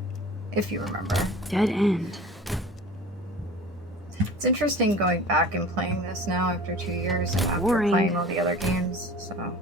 If you remember. Dead end. It's interesting going back and playing this now after 2 years and after Boring. playing all the other games, so.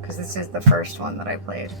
Because this is the first one that I played.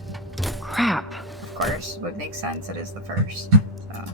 Crap. Of course, would make sense. It is the first. So,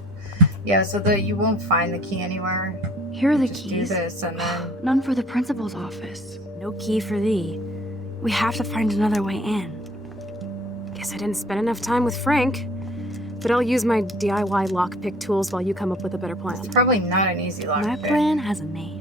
yeah. So you won't find the key anywhere. Here are the Just keys. do this, and then None for the principal's office. No key for thee. We have to find another way in. Guess I didn't spend enough time with Frank. But I'll use my DIY lockpick tools while you come up with a better plan. it's probably not an easy My lockpick. plan has a name.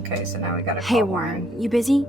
Okay, so now we gotta Hey, call Warren, you busy?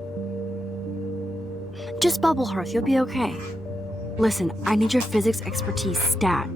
Just bubble hearth, you'll be okay. Listen, I need your physics expertise stat.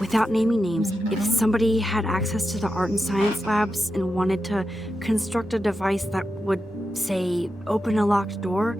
Without naming names, if somebody had access to the art and science labs and wanted to construct a device that would, say, open a locked door,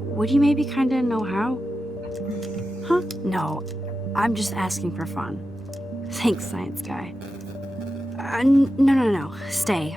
would you maybe kinda know how? Huh? No, I'm just asking for fun. Thanks, science guy. No. Stay.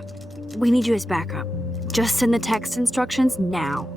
We need you as backup. Just send the text instructions now.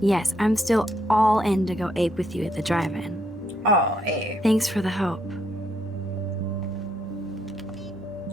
Yes, I'm still all in to go ape with you at the drive-in. Oh, hey. Thanks for the hope.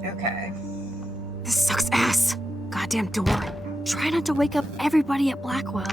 Okay. This sucks ass. Goddamn door. Try not to wake up everybody at Blackwell.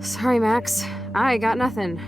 Sorry, Max. I got nothing.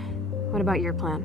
What about your plan?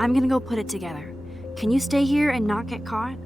I'm gonna go put it together. Can you stay here and not get caught?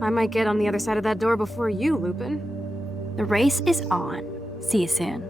I might get on the other side of that door before you, Lupin. The race is on. See you soon.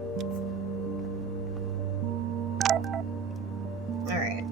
Alright.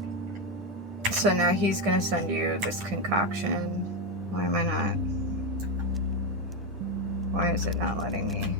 So now he's gonna send you this concoction. Why am I not? Why is it not letting me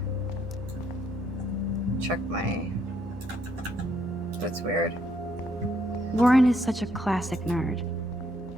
check my... That's weird. Warren is such a classic nerd.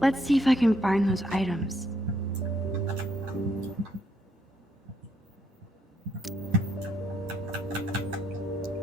Let's see if I can find those items.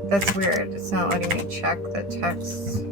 That's weird. It's not letting me check the text.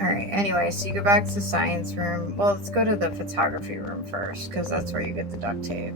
Alright, anyway, so you go back to the science room. Well, let's go to the photography room first, because that's where you get the duct tape.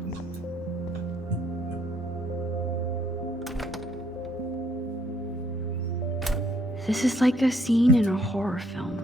This is like a scene in a horror film.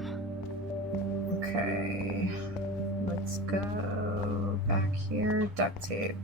Okay. Let's go back here. Duct tape.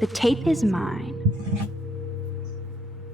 The tape is mine.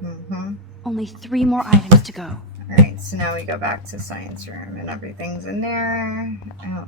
Mm-hmm. Only 3 more items to go. Alright, so now we go back to science room and everything's in there. Oh.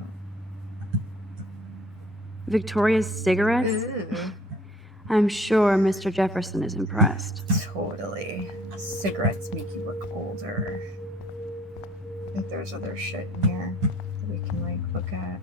Victoria's cigarettes? Ooh. I'm sure Mr. Jefferson is impressed. Totally. Cigarettes make you look older. I think there's other shit in here that we can, like, look at.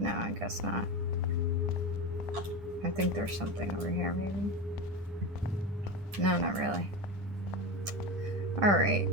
No, I guess not. I think there's something over here, maybe. No, not really. Alright.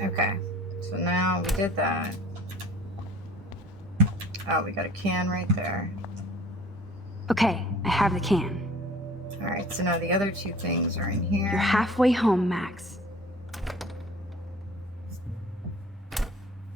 Okay. So now we did that. Oh, we got a can right there. Okay, I have the can. Alright, so now the other 2 things are in here. You're halfway home, Max.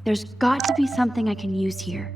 There's got to be something I can use here.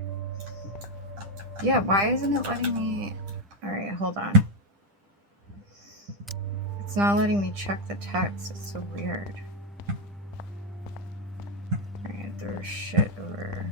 Yeah, why isn't it letting me... Alright, hold on. It's not letting me check the text. It's so weird. Alright, there's shit over...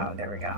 Oh, there we go.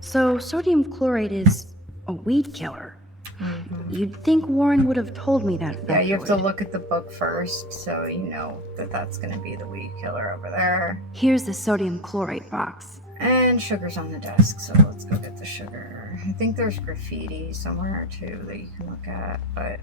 So, sodium chloride is a weed killer. Mm-hmm. You'd think Warren would have told me that. Yeah, you have to look at the book first, so you know that that's going to be the weed killer over there. Here's the sodium chloride box. And sugar's on the desk, so let's go get the sugar. I think there's graffiti somewhere too that you can look at, but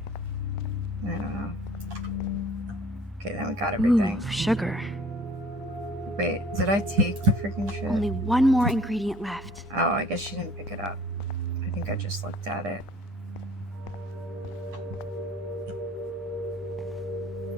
I don't know. Okay, then we got everything. Ooh, sugar. Wait, did I take the freaking shit? Only 1 more ingredient left. Oh, I guess she didn't pick it up. I think I just looked at it.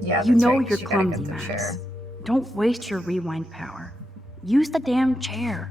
Yeah, You that's know right, you're you gotta get clumsy, the Max. chair. Don't waste your rewind power. Use the damn chair.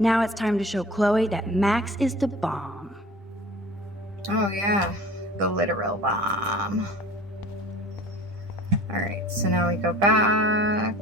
Now it's time to show Chloe that Max is the bomb. Oh yeah, the literal bomb. Alright, so now we go back.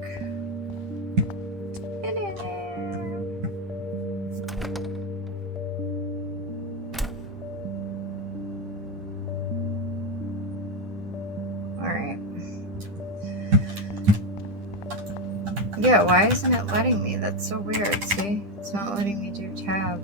Alright. Yeah, why isn't it letting me? That's so weird, see? It's not letting me do tab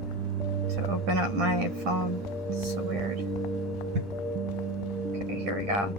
to open up my phone. It's so weird. Okay, here we go.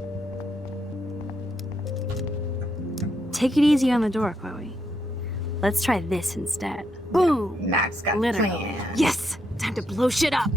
Take it easy on the door, Chloe. Let's try this instead. Boom! Max got Literal. plans. Yes! Time to blow shit up!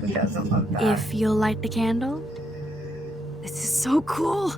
Who doesn't love that? If you'll light the candle. This is so cool!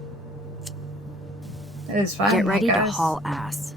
It is fun. Get ready I to guess. haul ass.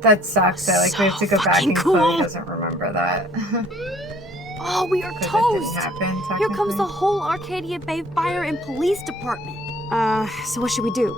That sucks. That like we have to go back fucking and Chloe cool. doesn't remember that. Oh, we are 'Cause it toast! didn't happen, Here comes the technically. whole Arcadia Bay Fire and Police Department. So what should we do?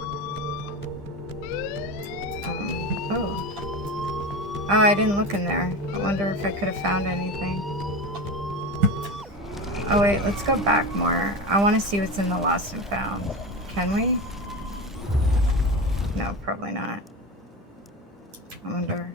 Oh, I didn't look in there. I wonder if I could have found anything. Oh wait, let's go back more. I want to see what's in the lost and found. Can we? No, probably not. I wonder.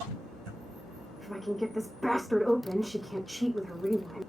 If I can get this bastard open, she can't cheat with her rewind.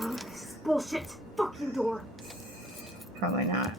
Oh, this is bullshit. Fuck you, door. Probably not.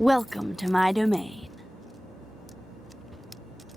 Welcome to my domain.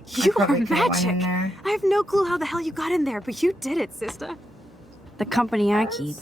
You are probably could've went in magic. there. I have no clue how the hell you got in there, but you did it, sister. The company I keep.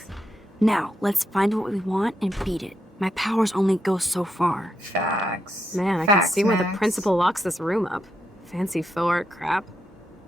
Now, let's find what we want and beat it. My powers only go so far. Facts. Man, I Facts, can see why the Max. principal locks this room up. Fancy faux art crap.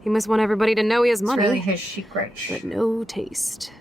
He must want everybody to know he has It's money, really his secret. but no taste.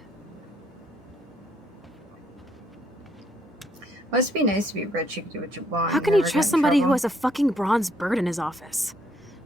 Must be nice to be rich. You can do what you want. How can he never get trust in somebody who trouble. has a fucking bronze bird in his office?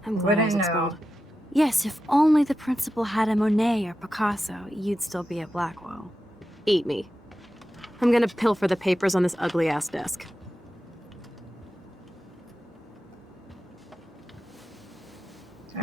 I'm glad I was Wouldn't know. expelled. Yes, if only the principal had a Monet or Picasso, you'd still be at Blackwell. Eat me. I'm gonna pilfer the papers on this ugly-ass desk.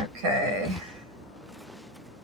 Okay.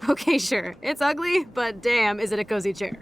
Okay, sure. It's ugly, but damn, is it a cozy chair.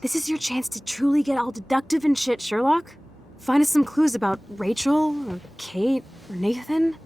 This is your chance to truly get all deductive and shit, Sherlock. Find us some clues about Rachel, or Kate, or Nathan.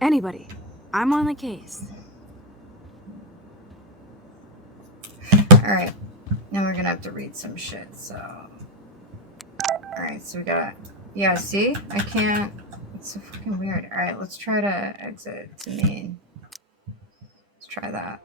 Anybody. I'm on the case. Alright. Now we're gonna have to read some shit, so... Alright, so we got... Yeah, see? I can't... It's so fucking weird. Alright, let's try to exit to main. Let's try that.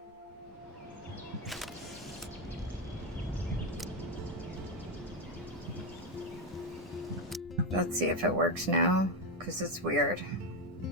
Let's see if it works now, because it's weird. I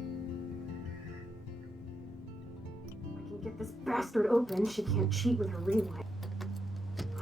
can get this bastard open. She can't cheat with her rewind.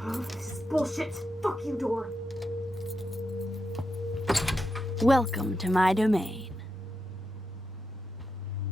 Oh, this is bullshit. Fuck you, door. Welcome to my domain.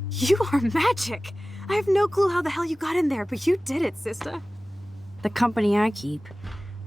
You are magic. I have no clue how the hell you got in there, but you did it, sister. The company I keep.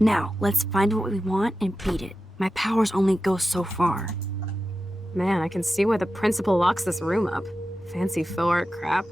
Now, let's find what we want and beat it. My powers only go so far. Man, I can see why the principal locks this room up. Fancy faux art crap.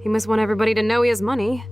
He must want everybody to know he has money,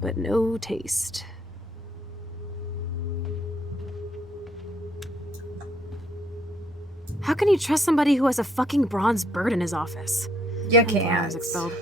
but no taste. How can you trust somebody who has a fucking bronze bird in his office? You And can't. flowers expelled.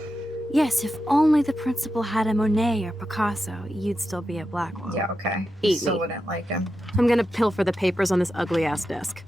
Yes, if only the principal had a Monet or Picasso, you'd still be at Blackwell. Yeah, okay. Eat Still me. wouldn't like him. I'm gonna pilfer the papers on this ugly-ass desk.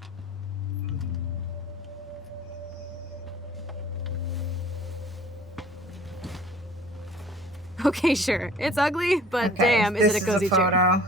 Okay, sure. It's ugly, but Okay, damn, is it a cozy this is a chair. photo.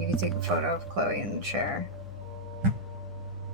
You can take a photo of Chloe in the chair.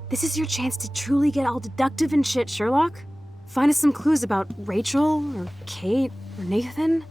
This is your chance to truly get all deductive and shit, Sherlock. Find us some clues about Rachel, or Kate, or Nathan.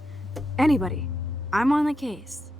Anybody. I'm on the case.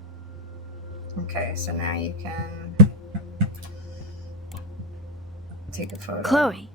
Okay, so now you can take a photo. Chloe,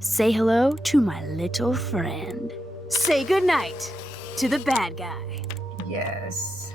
say hello to my little friend. Say goodnight to the bad guy. Yes.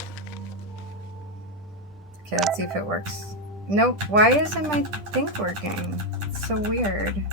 Okay, let's see if it works. Nope. Why isn't my thing working? It's so weird.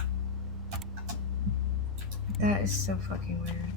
That is so fucking weird.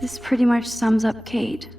This pretty much sums up Kate.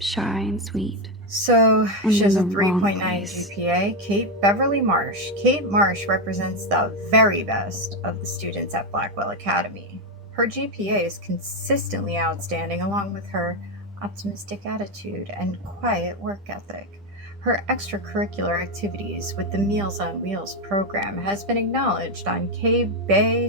Shy and sweet. So And she has a in the wrong 3.9 place. GPA. Kate Beverly Marsh. Kate Marsh represents the very best of the students at Blackwell Academy. Her GPA is consistently outstanding, along with her optimistic attitude and quiet work ethic. Her extracurricular activities with the Meals on Wheels program has been acknowledged on K-Bay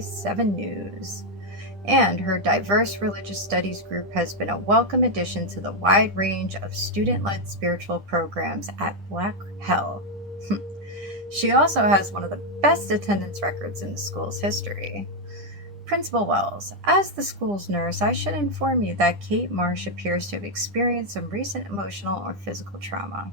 7 News. And her diverse religious studies group has been a welcome addition to the wide range of student-led spiritual programs at Black Hell. She also has one of the best attendance records in the school's history. Principal Wells, as the school's nurse, I should inform you that Kate Marsh appears to have experienced some recent emotional or physical trauma.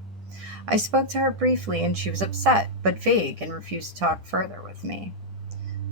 I spoke to her briefly and she was upset, but vague, and refused to talk further with me.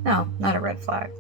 No, not a red flag.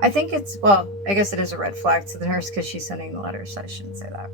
I think it's, well, I guess it is a red flag to the nurse because she's sending the letter, so I shouldn't say that.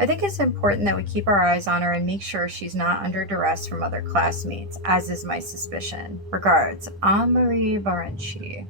I think it's important that we keep our eyes on her and make sure she's not under duress from other classmates, as is my suspicion. Regards, Anne-Marie Barenchi.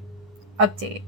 Update.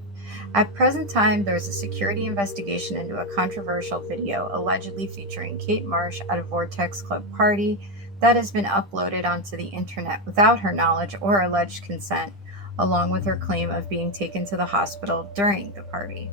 At present time, there's a security investigation into a controversial video allegedly featuring Kate Marsh at a Vortex Club party that has been uploaded onto the internet without her knowledge or alleged consent, along with her claim of being taken to the hospital during the party.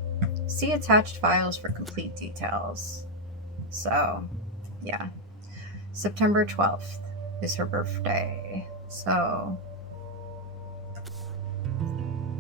See attached files for complete details. So, yeah. September 12th is her birthday. So,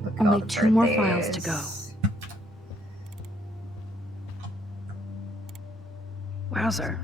look at all Only the 2 more files to go. birthdays. Wowzer.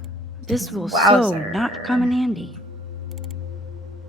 This will so Wowzer. not come in handy.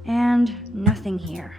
And nothing here.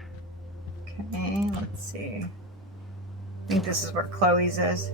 Okay, let's see. I think this is where Chloe's is.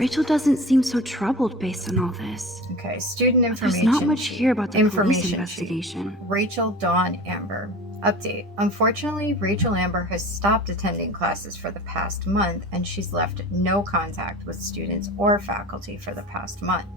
Rachel doesn't seem so troubled based on all this. Okay, student But information. there's not much sheet. here about the police Information investigation. sheet. Rachel Dawn Amber. Update. Unfortunately, Rachel Amber has stopped attending classes for the past month, and she's left no contact with students or faculty for the past month.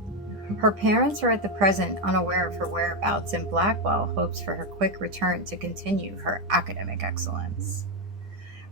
Her parents are at the present unaware of her whereabouts, and Blackwell hopes for her quick return to continue her academic excellence.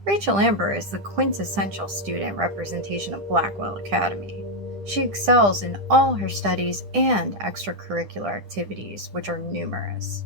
Rachel Amber is the quintessential student representation of Blackwell Academy. She excels in all her studies and extracurricular activities, which are numerous.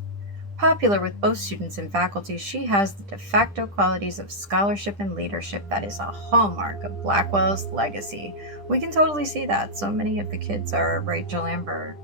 Popular with both students and faculty, she has the de facto qualities of scholarship and leadership that is a hallmark of Blackwell's legacy. We can totally see that. So many of the kids are Rachel Amber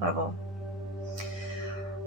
level.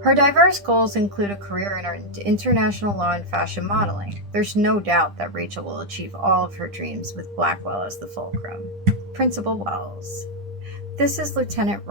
Her diverse goals include a career in international law and fashion modeling. There's no doubt that Rachel will achieve all of her dreams with Blackwell as the fulcrum. Principal Wells. This is Lieutenant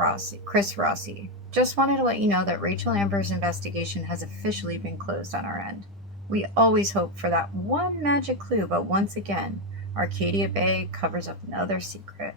Chris Rossi. Just wanted to let you know that Rachel Amber's investigation has officially been closed on our end. We always hope for that one magic clue, but once again, Arcadia Bay covers up another secret.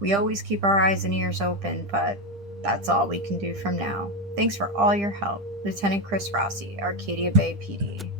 We always keep our eyes and ears open, but that's all we can do from now. Thanks for all your help. Lieutenant Chris Rossi, Arcadia Bay PD.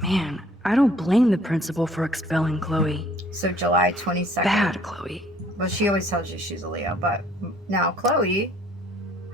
Man, I don't blame the principal for expelling Chloe. So July 22nd. Bad Chloe. Well, she always tells you she's a Leo, but now Chloe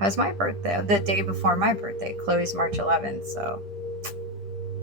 has my birthday, the day before my birthday. Chloe's March 11th, so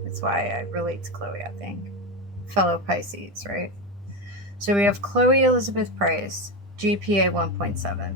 that's why I relate to Chloe, I think. Fellow Pisces, right? So we have Chloe Elizabeth Price, GPA 1.7.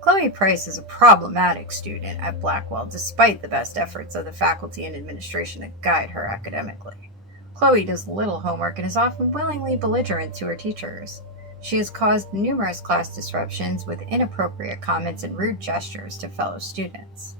Chloe Price is a problematic student at Blackwell, despite the best efforts of the faculty and administration to guide her academically. Chloe does little homework and is often willingly belligerent to her teachers. She has caused numerous class disruptions with inappropriate comments and rude gestures to fellow students.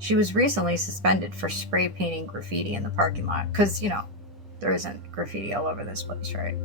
She was recently suspended for spray painting graffiti in the parking lot, because, there isn't graffiti all over this place, right?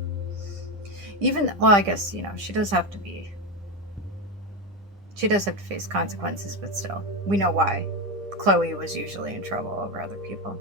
I guess, she does have to face consequences, but still, we know why. Chloe was usually in trouble over other people.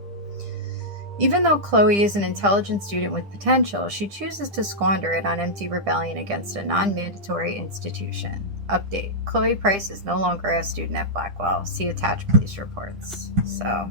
Even though Chloe is an intelligent student with potential, she chooses to squander it on empty rebellion against a non-mandatory institution. Update. Chloe Price is no longer a student at Blackwell. See attached police reports. So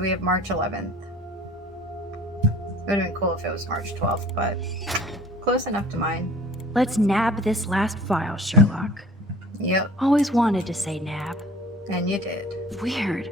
we have March 11th. It would have been cool if it was March 12th, but close enough to mine. Let's nab this last file, Sherlock. Yep. Always wanted to say nab. And you did. Weird.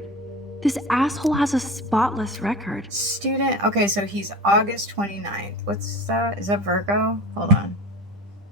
This asshole has a spotless record. Student, okay, so he's August 29th. What's that? Is that Virgo? Hold on.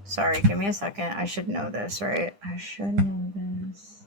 Sorry, give me a second. I should know this, right? I should know this.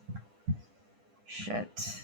Shit.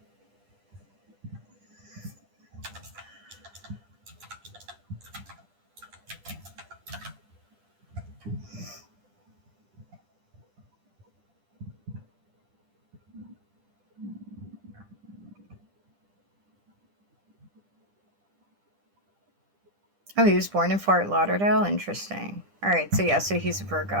Oh, he was born in Fort Lauderdale? Interesting. All right, so he's a Virgo.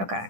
Okay.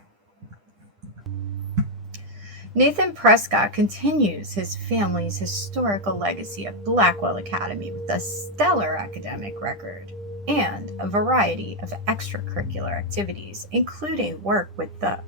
Nathan Prescott continues his family's historical legacy at Blackwell Academy with a stellar academic record and a variety of extracurricular activities, including work with the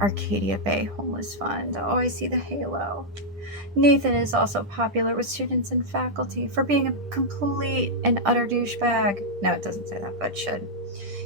Arcadia Bay Homeless Fund. Oh, I see the halo. Nathan is also popular with students and faculty for being a complete and utter douchebag. No, it doesn't say that, but it should.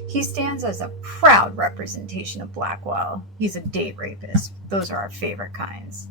He stands as a proud representation of Blackwell. He's a date rapist. Those are our favorite kinds.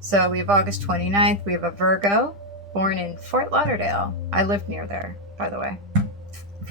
So we have August 29th. We have a Virgo, born in Fort Lauderdale. I lived near there, by the way.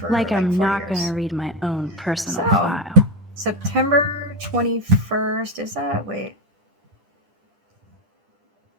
Like I'm not going to read my own personal file. September 21st, is that? Wait.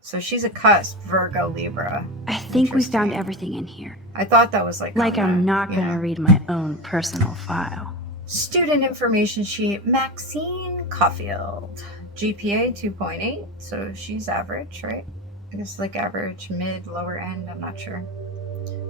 So she's a cusp, Virgo, Libra. I think we found everything in here. I thought that was like I'm not going to read my own personal file. Student information sheet, Maxine Caulfield. GPA 2.8, so she's average, right? I guess like average, mid, lower end, I'm not sure.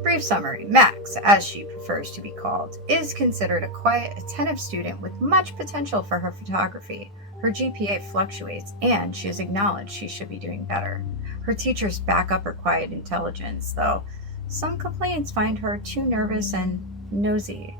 Brief summary. Max, as she prefers to be called, is considered a quiet, attentive student with much potential for her photography. Her GPA fluctuates, and she has acknowledged she should be doing better. Her teachers back up her quiet intelligence, though some complaints find her too nervous and nosy.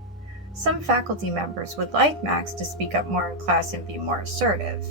Some faculty members would like Max to speak up more in class and be more assertive.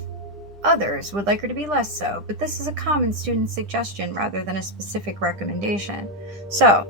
Others would like her to be less so, but this is a common student suggestion rather than a specific recommendation. So,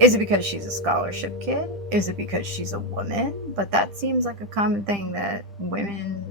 is it because she's a scholarship kid? Is it because she's a woman? But that seems like a common thing that women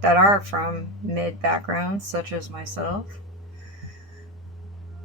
that are from mid backgrounds, such as myself,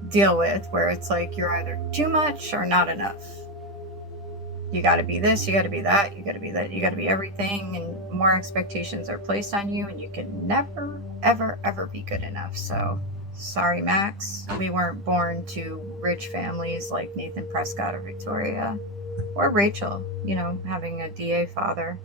deal with, where it's like you're either too much or not enough. You got to be this, you got to be that, you got to be that, you got to be everything, and more expectations are placed on you, and you can never, ever, ever be good enough. So, sorry, Max. We weren't born to rich families like Nathan Prescott or Victoria, or Rachel, you know, having a DA father.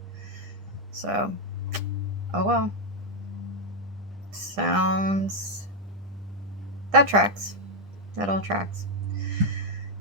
So, oh well. That tracks. That all tracks.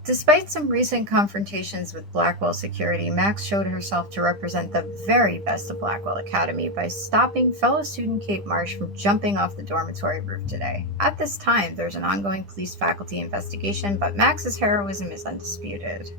Despite some recent confrontations with Blackwell security, Max showed herself to represent the very best of Blackwell Academy by stopping fellow student Kate Marsh from jumping off the dormitory roof today. At this time, there's an ongoing police faculty investigation, but Max's heroism is undisputed.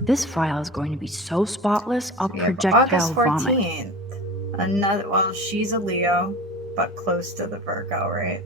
This file is going to be so spotless, I'll projectile August 14th. vomit. Well, she's a Leo, but close to the Virgo, right?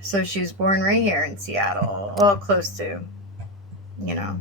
So she was born right here in Seattle. Well, close to, you know,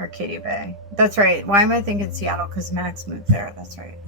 Arcadia Bay. That's right. Why am I thinking Seattle? Because Max moved there. That's right.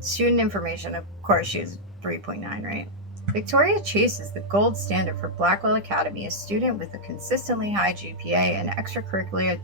Student information. Of course, she's 3.9, right? Victoria Chase is the gold standard for Blackwell Academy, a student with a consistently high GPA and extracurricular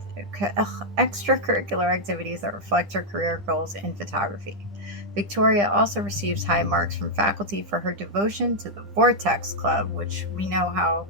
activities that reflect her career goals in photography. Victoria also receives high marks from faculty for her devotion to the Vortex Club, which we know how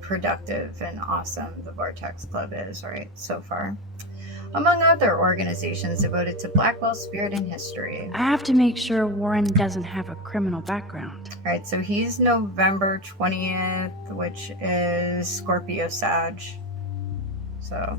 productive and awesome the Vortex Club is, right, so far. Among other organizations devoted to Blackwell's spirit and history. I have to make sure Warren doesn't have a criminal background. All right, so he's November 20th, which is Scorpio Sag. So,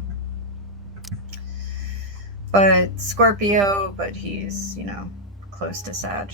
but Scorpio, but he's, you know, close to Sag.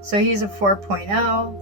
So he's a 4.0.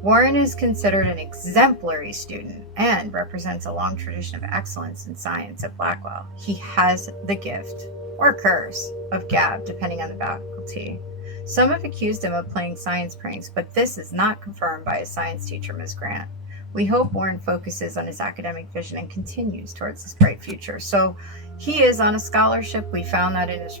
Warren is considered an exemplary student and represents a long tradition of excellence in science at Blackwell. He has the gift, or curse, of gab, depending on the faculty. Some have accused him of playing science pranks, but this is not confirmed by his science teacher, Ms. Grant. We hope Warren focuses on his academic vision and continues towards his bright future. So he is on a scholarship. We found that in his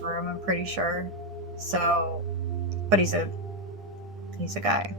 room, I'm pretty sure. So, but he's a guy.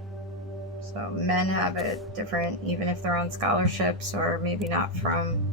So men have it different, even if they're on scholarships or maybe not from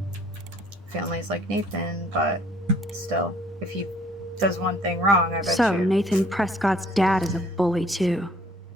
families like Nathan, but still, if he does one thing wrong, I bet So, Nathan Prescott's dad is a bully too.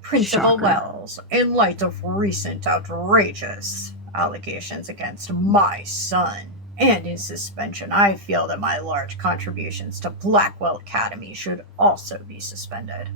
Principal Shocker. Wells, in light of recent outrageous allegations against my son and his suspension, I feel that my large contributions to Blackwell Academy should also be suspended.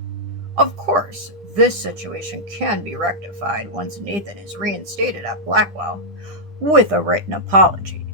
Of course, this situation can be rectified once Nathan is reinstated at Blackwell with a written apology.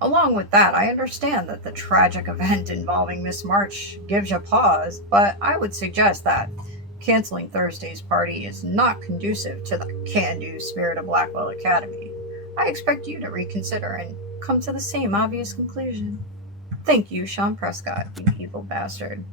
Along with that, I understand that the tragic event involving Miss March gives you pause, but I would suggest that canceling Thursday's party is not conducive to the can-do spirit of Blackwell Academy. I expect you to reconsider and come to the same obvious conclusion. Thank you, Sean Prescott, you evil bastard.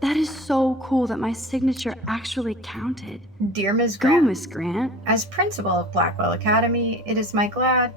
That is so cool that my signature actually counted. Dear Ms. Go, Grant, Miss Grant. as principal of Blackwell Academy, it is my glad,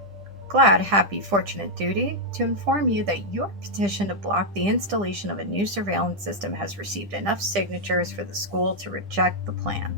happy, fortunate duty to inform you that your petition to block the installation of a new surveillance system has received enough signatures for the school to reject the plan.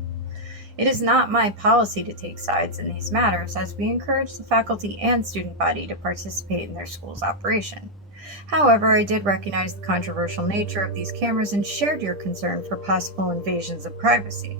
It is not my policy to take sides in these matters, as we encourage the faculty and student body to participate in their school's operation. However, I did recognize the controversial nature of these cameras and shared your concern for possible invasions of privacy.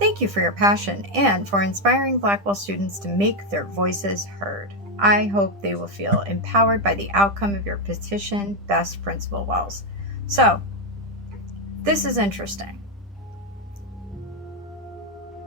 Thank you for your passion and for inspiring Blackwell students to make their voices heard. I hope they will feel empowered by the outcome of your petition, best Principal Wells. So, this is interesting.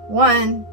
One,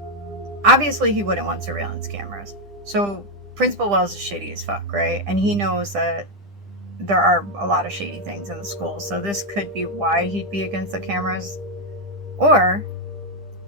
obviously he wouldn't want surveillance cameras. So, Principal Wells is shady as fuck, right? And he knows that there are a lot of shady things in the school. So this could be why he'd be against the cameras. Or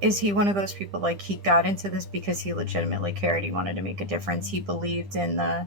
is he one of those people, like, he got into this because he legitimately cared, he wanted to make a difference, he believed in the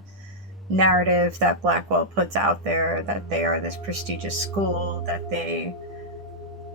narrative that Blackwell puts out there, that they are this prestigious school, that they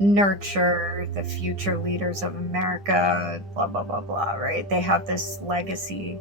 nurture the future leaders of America, blah, blah, blah, blah, right? They have this legacy.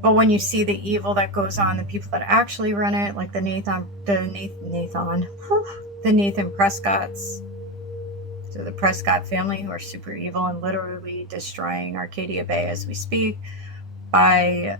But when you see the evil that goes on, the people that actually run it, like the Nathan Prescotts, so the Prescott family, who are super evil and literally destroying Arcadia Bay as we speak by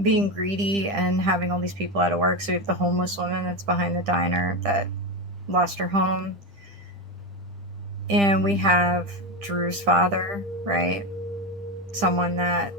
being greedy and having all these people out of work. So we have the homeless woman that's behind the diner that lost her home. And we have Drew's father, right? Someone that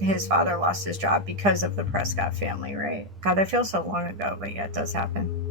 his father lost his job because of the Prescott family, right? God, that feels so long ago, but yeah, it does happen.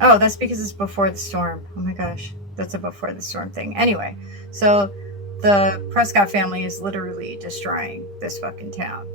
Oh, that's because it's before the storm. Oh my gosh, that's a before the storm thing. Anyway, so the Prescott family is literally destroying this fucking town.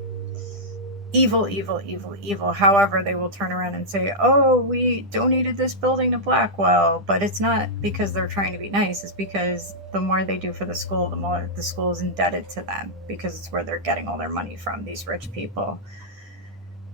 Evil, evil, evil, evil. However, they will turn around and say, oh, we donated this building to Blackwell. But it's not because they're trying to be nice. It's because the more they do for the school, the more the school is indebted to them, because it's where they're getting all their money from, these rich people.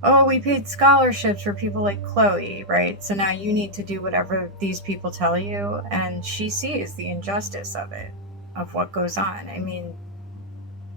Oh, we paid scholarships for people like Chloe, right? So now you need to do whatever these people tell you. And she sees the injustice of it, of what goes on. I mean,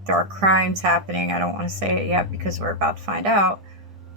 there are crimes happening. I don't want to say it yet because we're about to find out,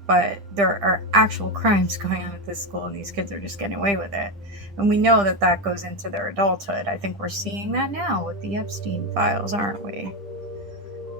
but there are actual crimes going on at this school, and these kids are just getting away with it. And we know that that goes into their adulthood. I think we're seeing that now with the Epstein files, aren't we?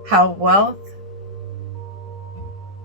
How wealth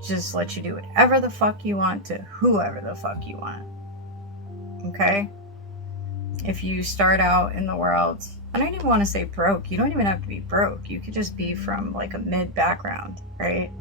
just lets you do whatever the fuck you want to whoever the fuck you want. Okay? If you start out in the world, I don't even want to say broke. You don't even have to be broke. You could just be from like a mid background, right?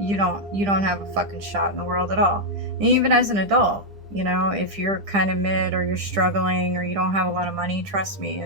You don't have a fucking shot in the world at all. And even as an adult, you know, if you're kind of mid or you're struggling or you don't have a lot of money, trust me,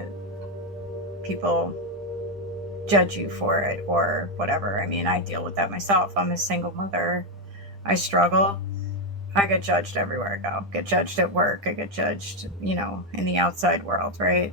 people judge you for it or whatever. I mean, I deal with that myself. I'm a single mother. I struggle. I get judged everywhere I go. Get judged at work. I get judged, you know, in the outside world, right?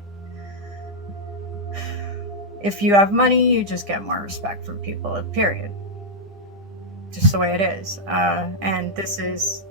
If you have money, you just get more respect from people, period. Just the way it is. And this is...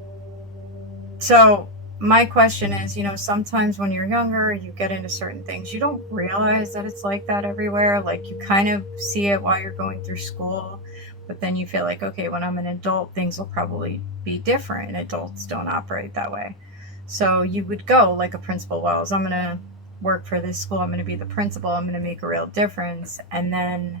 So my question is, you know, sometimes when you're younger, you get into certain things. You don't realize that it's like that everywhere. Like, you kind of see it while you're going through school. But then you feel like, okay, when I'm an adult, things will probably be different. And adults don't operate that way. So you would go like a principal Wells. I'm going to work for this school. I'm going to be the principal. I'm going to make a real difference. And then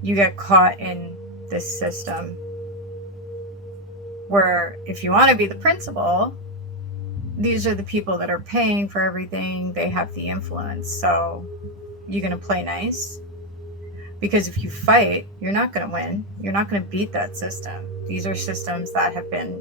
you get caught in this system where if you want to be the principal, these are the people that are paying for everything. They have the influence. So you're going to play nice. Because if you fight, you're not going to win. You're not going to beat that system. These are systems that have been,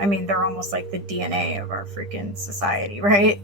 I mean, they're almost like the DNA of our freaking society, right?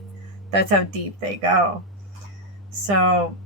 That's how deep they go. So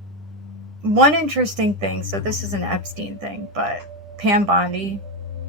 one interesting thing, so this is an Epstein thing, but Pam Bondi,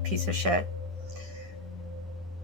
piece of shit,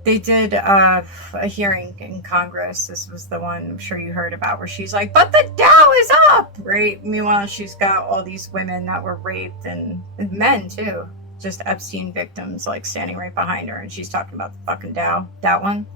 they did a hearing in Congress. This was the one I'm sure you heard about, where she's like, but the Dow is up, right? Meanwhile, she's got all these women that were raped, and men too, just Epstein victims, like standing right behind her, and she's talking about the fucking Dow, that one.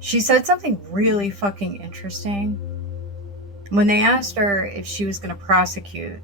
She said something really fucking interesting. When they asked her if she was going to prosecute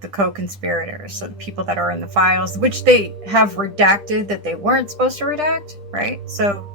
the co-conspirators, so the people that are in the files, which they have redacted that they weren't supposed to redact, right? So,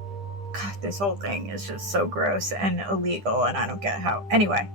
God, this whole thing is just so gross and illegal, and I don't get how. Anyway,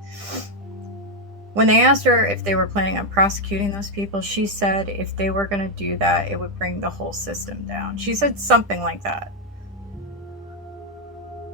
when they asked her if they were planning on prosecuting those people, she said if they were going to do that, it would bring the whole system down. She said something like that,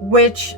which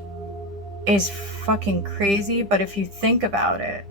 is fucking crazy. But if you think about it,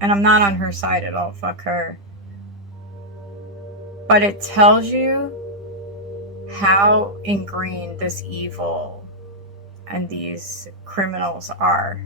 and I'm not on her side at all, fuck her, but it tells you how ingrained this evil and these criminals are,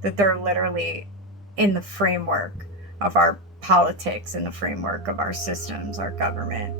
that they're literally in the framework of our politics, in the framework of our systems, our government,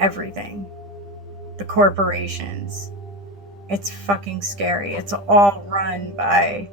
everything, the corporations. It's fucking scary. It's all run by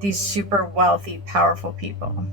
these super wealthy, powerful people.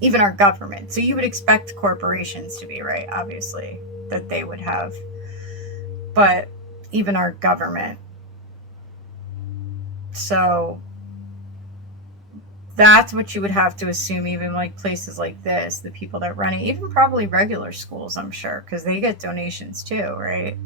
Even our government. So you would expect corporations to be, right? Obviously, that they would have. But even our government. So that's what you would have to assume, even like places like this, the people that run it, even probably regular schools, I'm sure, because they get donations too, right?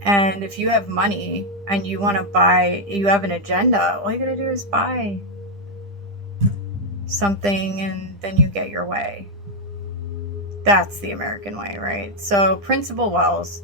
And if you have money and you want to buy, you have an agenda, all you gotta do is buy something and then you get your way. That's the American way, right? So Principal Wells,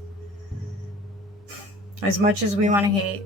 as much as we want to hate,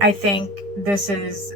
I think this is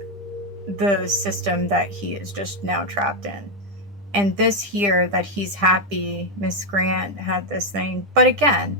the system that he is just now trapped in. And this here, that he's happy Miss Grant had this thing. But again,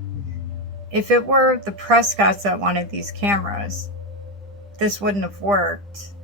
if it were the Prescotts that wanted these cameras, this wouldn't have worked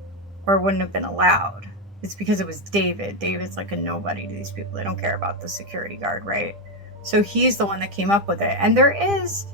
or wouldn't have been allowed. It's because it was David. David's like a nobody to these people. They don't care about the security guard, right? So he's the one that came up with it. And there is,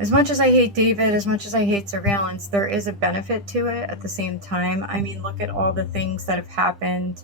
as much as I hate David, as much as I hate surveillance, there is a benefit to it at the same time. I mean, look at all the things that have happened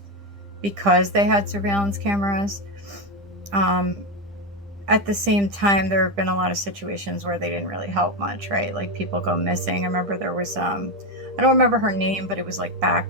because they had surveillance cameras. At the same time, there have been a lot of situations where they didn't really help much, right? Like people go missing. I remember there was I don't remember her name, but it was like back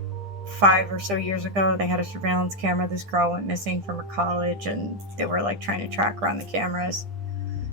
5 or so years ago, they had a surveillance camera. This girl went missing from her college and they were like trying to track her on the cameras.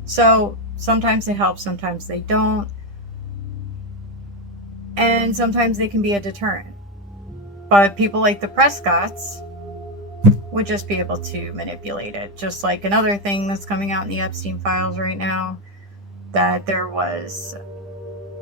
So sometimes they help, sometimes they don't. And sometimes they can be a deterrent. But people like the Prescotts would just be able to manipulate it. Just like another thing that's coming out in the Epstein files right now, that there was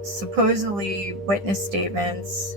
supposedly witness statements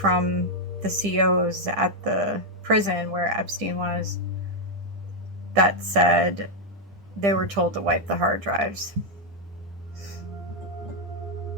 from the COs at the prison where Epstein was that said they were told to wipe the hard drives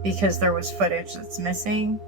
because there was footage that's missing,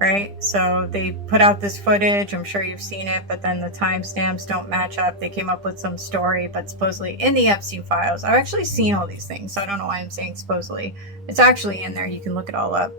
right? So they put out this footage, I'm sure you've seen it, but then the timestamps don't match up. They came up with some story, but supposedly in the Epstein files, I've actually seen all these things, so I don't know why I'm saying supposedly. It's actually in there, you can look it all up.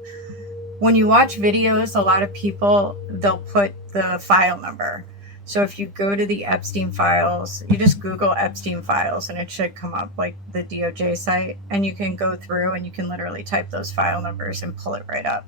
When you watch videos, a lot of people, they'll put the file number. So if you go to the Epstein files, you just Google Epstein files and it should come up like the DOJ site, and you can go through and you can literally type those file numbers and pull it right up.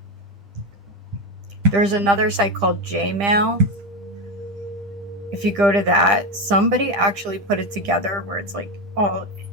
There's another site called Jmail. If you go to that, somebody actually put it together where it's like,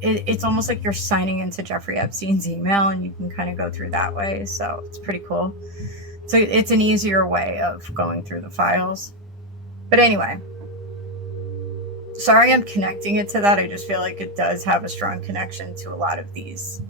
it's almost like you're signing into Jeffrey Epstein's email and you can kind of go through that way. So it's pretty cool. So it's an easier way of going through the files. But anyway, sorry I'm connecting it to that. I just feel like it does have a strong connection to a lot of these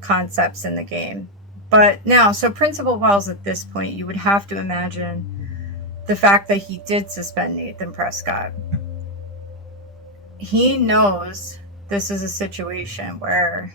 concepts in the game. But now, so Principal Wells at this point, you would have to imagine the fact that he did suspend Nathan Prescott. He knows this is a situation where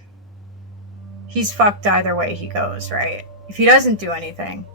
he's fucked either way he goes, right? If he doesn't do anything,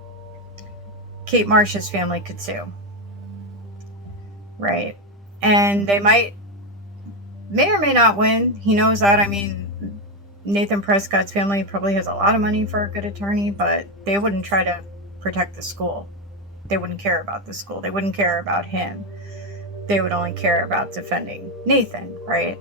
Kate Marsh's family could sue. Right? And they may or may not win. He knows that. I mean, Nathan Prescott's family probably has a lot of money for a good attorney, but they wouldn't try to protect the school. They wouldn't care about the school. They wouldn't care about him. They would only care about defending Nathan, right?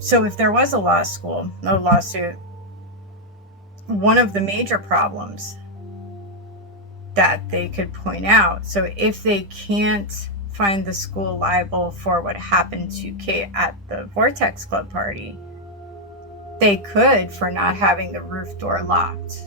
So if there was a lawsuit, one of the major problems that they could point out, so if they can't find the school liable for what happened to Kate at the Vortex Club party, they could for not having the roof door locked.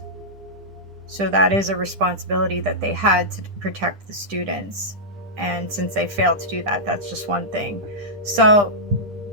So that is a responsibility that they had to protect the students. And since they failed to do that, that's just one thing. So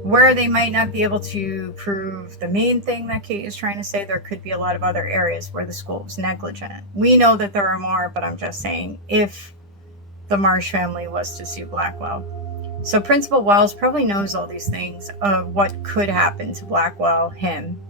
where they might not be able to prove the main thing that Kate is trying to say, there could be a lot of other areas where the school was negligent. We know that there are more, but I'm just saying if the Marsh family was to sue Blackwell. So Principal Wells probably knows all these things of what could happen to Blackwell, him,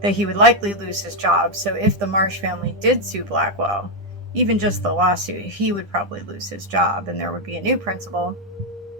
that he would likely lose his job. So if the Marsh family did sue Blackwell, even just the lawsuit, he would probably lose his job and there would be a new principal,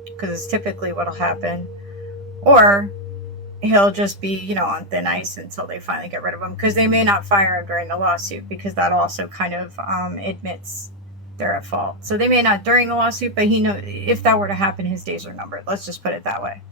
because it's typically what'll happen. Or he'll just be, you know, on thin ice until they finally get rid of him, because they may not fire him during the lawsuit, because that also kind of admits they're at fault. So they may not during the lawsuit, but he knows if that were to happen, his days are numbered. Let's just put it that way.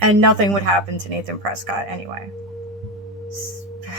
And nothing would happen to Nathan Prescott anyway.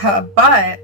But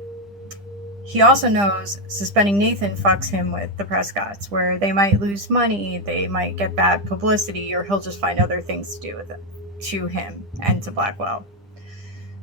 he also knows suspending Nathan fucks him with the Prescotts, where they might lose money, they might get bad publicity, or he'll just find other things to do with it, to him and to Blackwell.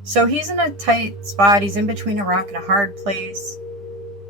So he's in a tight spot. He's in between a rock and a hard place.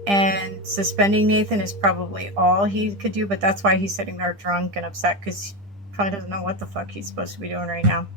And suspending Nathan is probably all he could do, but that's why he's sitting there drunk and upset, because he probably doesn't know what the fuck he's supposed to be doing right now.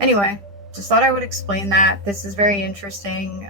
Anyway, just thought I would explain that. This is very interesting,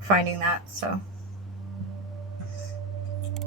finding that, so.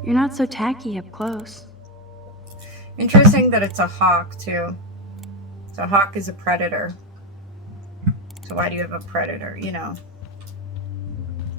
You're not so tacky up close. Interesting that it's a hawk, too. So a hawk is a predator. So why do you have a predator? You know,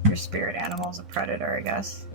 your spirit animal is a predator, I guess.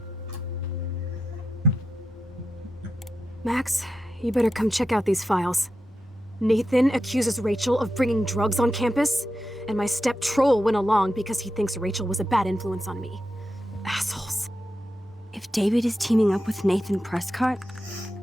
Max, you better come check out these files. Nathan accuses Rachel of bringing drugs on campus, and my step troll went along because he thinks Rachel was a bad influence on me. Assholes. If David is teaming up with Nathan Prescott,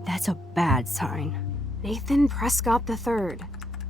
that's a bad sign. Nathan Prescott III.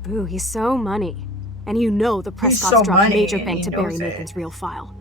Ooh, he's so money. And you know the Prescotts so dropped money, major and bank he to bury knows it. Nathan's real file.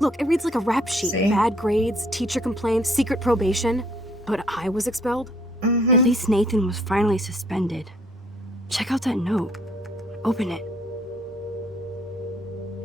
Look, it reads like a rap sheet. See? Bad grades, teacher complaints, secret probation. But I was expelled? Mm-hmm. At least Nathan was finally suspended. Check out that note. Open it.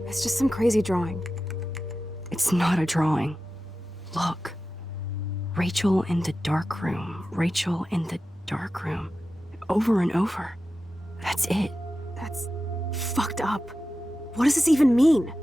It's just some crazy drawing. It's not a drawing. Look. Rachel in the dark room. Rachel in the dark room. Over and over. That's it. That's fucked up. What does this even mean?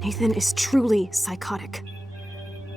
Nathan is truly psychotic.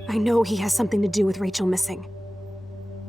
I know he has something to do with Rachel missing.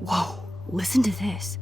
Whoa, listen to this.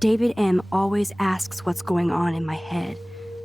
David M. always asks what's going on in my head.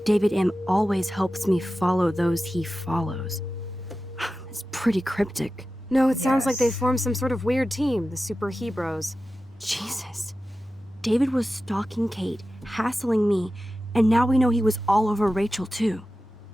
David M. always helps me follow those he follows. It's pretty cryptic. No, it sounds like they Yes. formed some sort of weird team, the Super Hebrews. Jesus. David was stalking Kate, hassling me, and now we know he was all over Rachel too.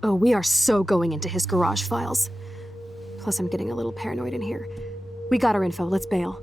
Oh, we are so going into his garage files. Plus, I'm getting a little paranoid in here. We got our info, let's bail.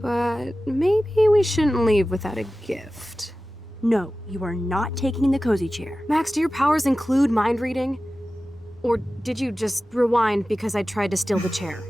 But maybe we shouldn't leave without a gift. No, you are not taking the cozy chair. Max, do your powers include mind reading? Or did you just rewind because I tried to steal the chair?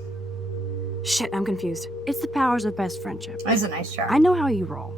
Shit, I'm confused. It's the powers of best friendship. That's a nice chair. I know how you roll.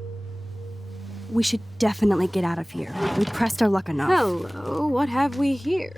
We should definitely get out of here. We pressed our luck enough. Hello, what have we here?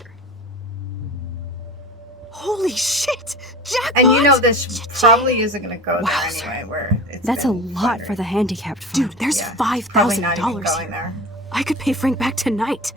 Holy shit! Jackpot! And you know this Cha-ching! probably isn't going to go there Wowzer. anyway, where it's That's a been lot for fundraised. the handicapped fund. Dude, there's Yeah, probably not even $5,000 going here. there. I could pay Frank back tonight.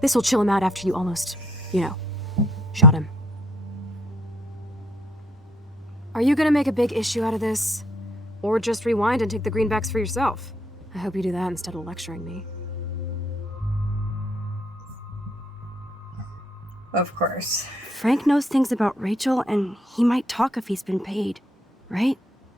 This'll chill him out after you almost, shot him. Are you gonna make a big issue out of this? Or just rewind and take the greenbacks for yourself? I hope you do that instead of lecturing me. Of course. Frank knows things about Rachel, and he might talk if he's been paid, right?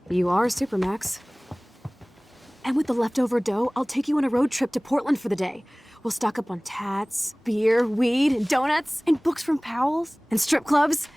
You are Supermax. And with the leftover dough, I'll take you on a road trip to Portland for the day. We'll stock up on tats, beer, weed, and donuts, And books from Powell's? and strip clubs.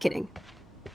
Kidding.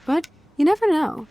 But you never know.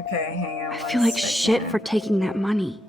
Okay, hang on. I feel like shit for taking that money.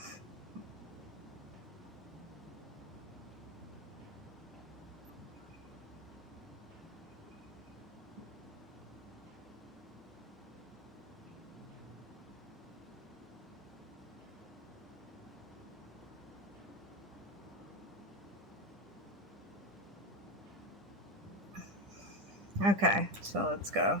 Okay, so let's go.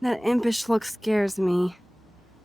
That impish look scares me.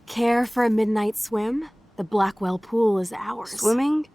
Care for a midnight swim? The Blackwell pool is ours. Swimming?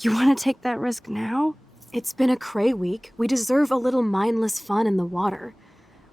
You want to take that risk now? It's been a cray week. We deserve a little mindless fun in the water.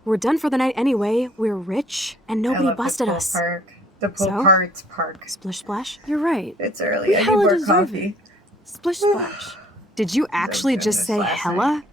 We're done for the night anyway. We're rich, and nobody busted the pool us. Park. The pool So? part's park. Splish splash? You're right. It's early. We I need hella more deserve coffee. Splish splash. Did you actually just goodness say last hella?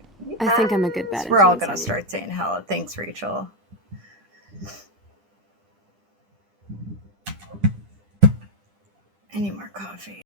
I think I'm a good bet. We're all gonna start saying hella. Thanks, Rachel. I need more coffee.